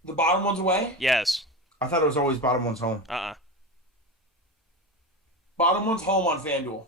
The bottom one's away? Yes. I thought it was always bottom one's home. Bottom one's home on FanDuel.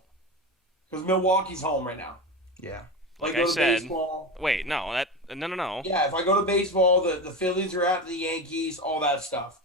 Because Milwaukee's home right now. Yeah. Like I said. Baseball. Wait, no. No. Yeah, if I go to baseball, the Phillies are at the Yankees, all that stuff.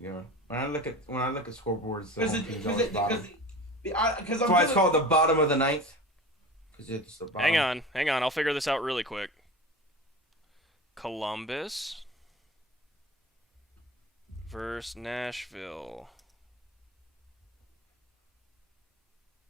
Yeah. When I look at scoreboards, the Because home team's always bottom. that's why it's called the bottom of the ninth. Because it's the bottom. Hang on. I'll figure this out really quick. Columbus versus Nashville.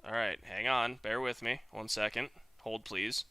All right, hang on. Bear with me. 1 second. Hold, please.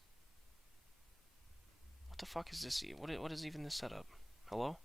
What the fuck is this? What is even this setup? Hello?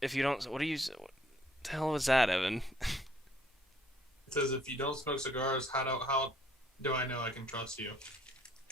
If you don't... What the hell was that, Evan? It says, if you don't smoke cigars, how do I know I can trust you?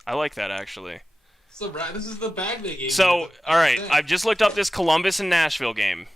I like that, actually. So, this is the bag they gave me. So, all right, I've just looked up this Columbus and Nashville game.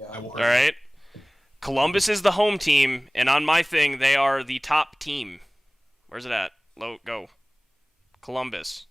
Yeah. All right? Columbus is the home team, and on my thing, they are the top team. Where's it at? Go. Columbus.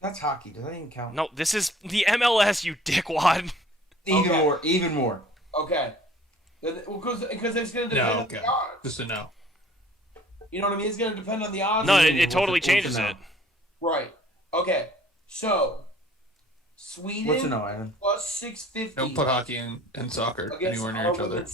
That's hockey. Does that even count? No, this is the MLS, you dickwad. Even more. Okay. Because it's going to depend on the odds. Just a no. You know what I mean? It's going to depend on the odds. No, it totally changes it. Right. Okay. So, Sweden What's a no, Ivan? plus 650. Don't put hockey and soccer anywhere near each other.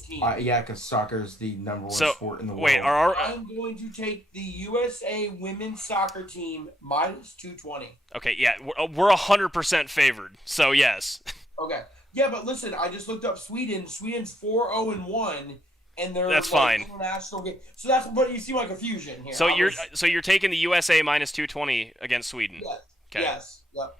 Yeah, because soccer is the number one sport in the world. Wait, I'm going to take the USA women's soccer team minus 220. Okay, yeah, we're 100% favored, so yes. Okay. Yeah, but listen, I just looked up Sweden. Sweden's 4-0-1, and they're that's fine. International game. So that's what you see my confusion here. So you're taking the USA minus 220 against Sweden. Yes. Okay. Yes.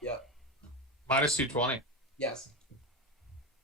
Yep. Minus 220. Yes.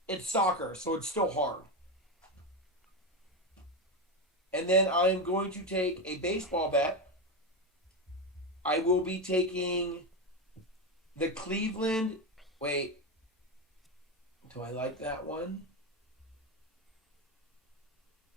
It's soccer, so it's still hard. And then I'm going to take a baseball bet. I will be taking the Cleveland. Wait. Do I like that one?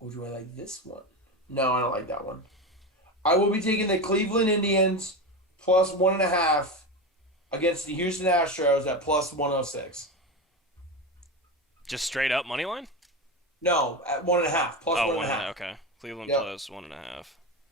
Or do I like this one? No, I don't like that one. I will be taking the Cleveland Indians plus 1.5 against the Houston Astros at plus 106. Just straight up money line? No, at 1.5 plus 1.5. Okay. Cleveland plus 1.5.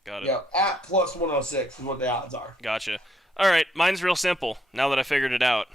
Got it. Yeah, at plus 106 is what the odds are. Gotcha. All right, mine's real simple. Now that I figured it out,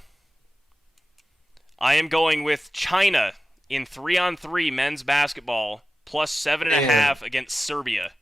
I am going with China in 3-on-3 men's basketball plus 7.5 against Serbia.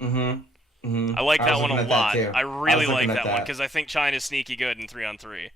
I like that one a lot. I really like that one because I think China's sneaky good in 3-on-3.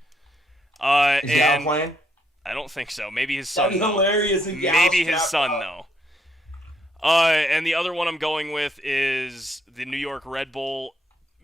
Is Gal playing? I don't think so. Maybe his son. That'd be hilarious. Maybe his son though. And the other one I'm going with is the New York Red Bull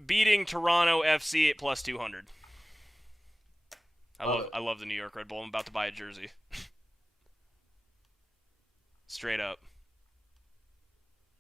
beating Toronto FC at plus 200. I love the New York Red Bull. I'm about to buy a jersey. Straight up.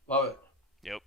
Love it. Yep. Is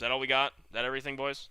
that all we got? Is that everything, boys?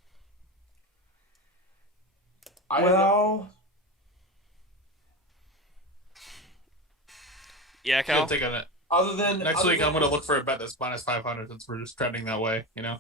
Yeah, Cal? Take on it. Other than next week, I'm going to look for a bet that's minus 500 since we're just trending that way, you know?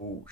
Oh,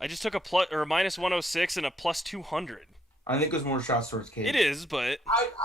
I just took a minus 106 and a plus 200. I think it was more shots towards Kate. It is, but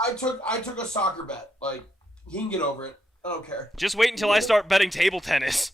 I took a soccer bet. Like, he can get over it. I don't care. Just wait until I start betting table tennis.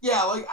Yeah, like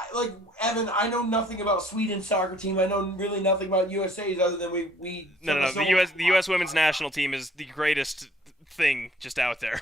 Evan, I know nothing about Sweden's soccer team. I know really nothing about USA's other than we. No. The U.S. women's national team is the greatest thing just out there.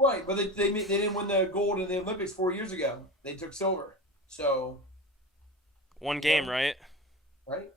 Right, but they didn't win the gold in the Olympics 4 years ago. They took silver. So. One game, right? Right.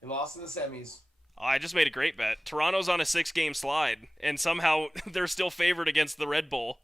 They lost in the semis. Oh, I just made a great bet. Toronto's on a 6-game slide, and somehow they're still favored against the Red Bull.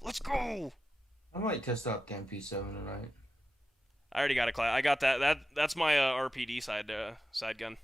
Let's go! I might test out the MP7 tonight. I already got a class. I got that. That's my RPD side gun.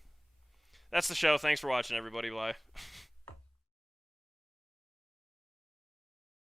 That's the show. Thanks for watching, everybody. Bye.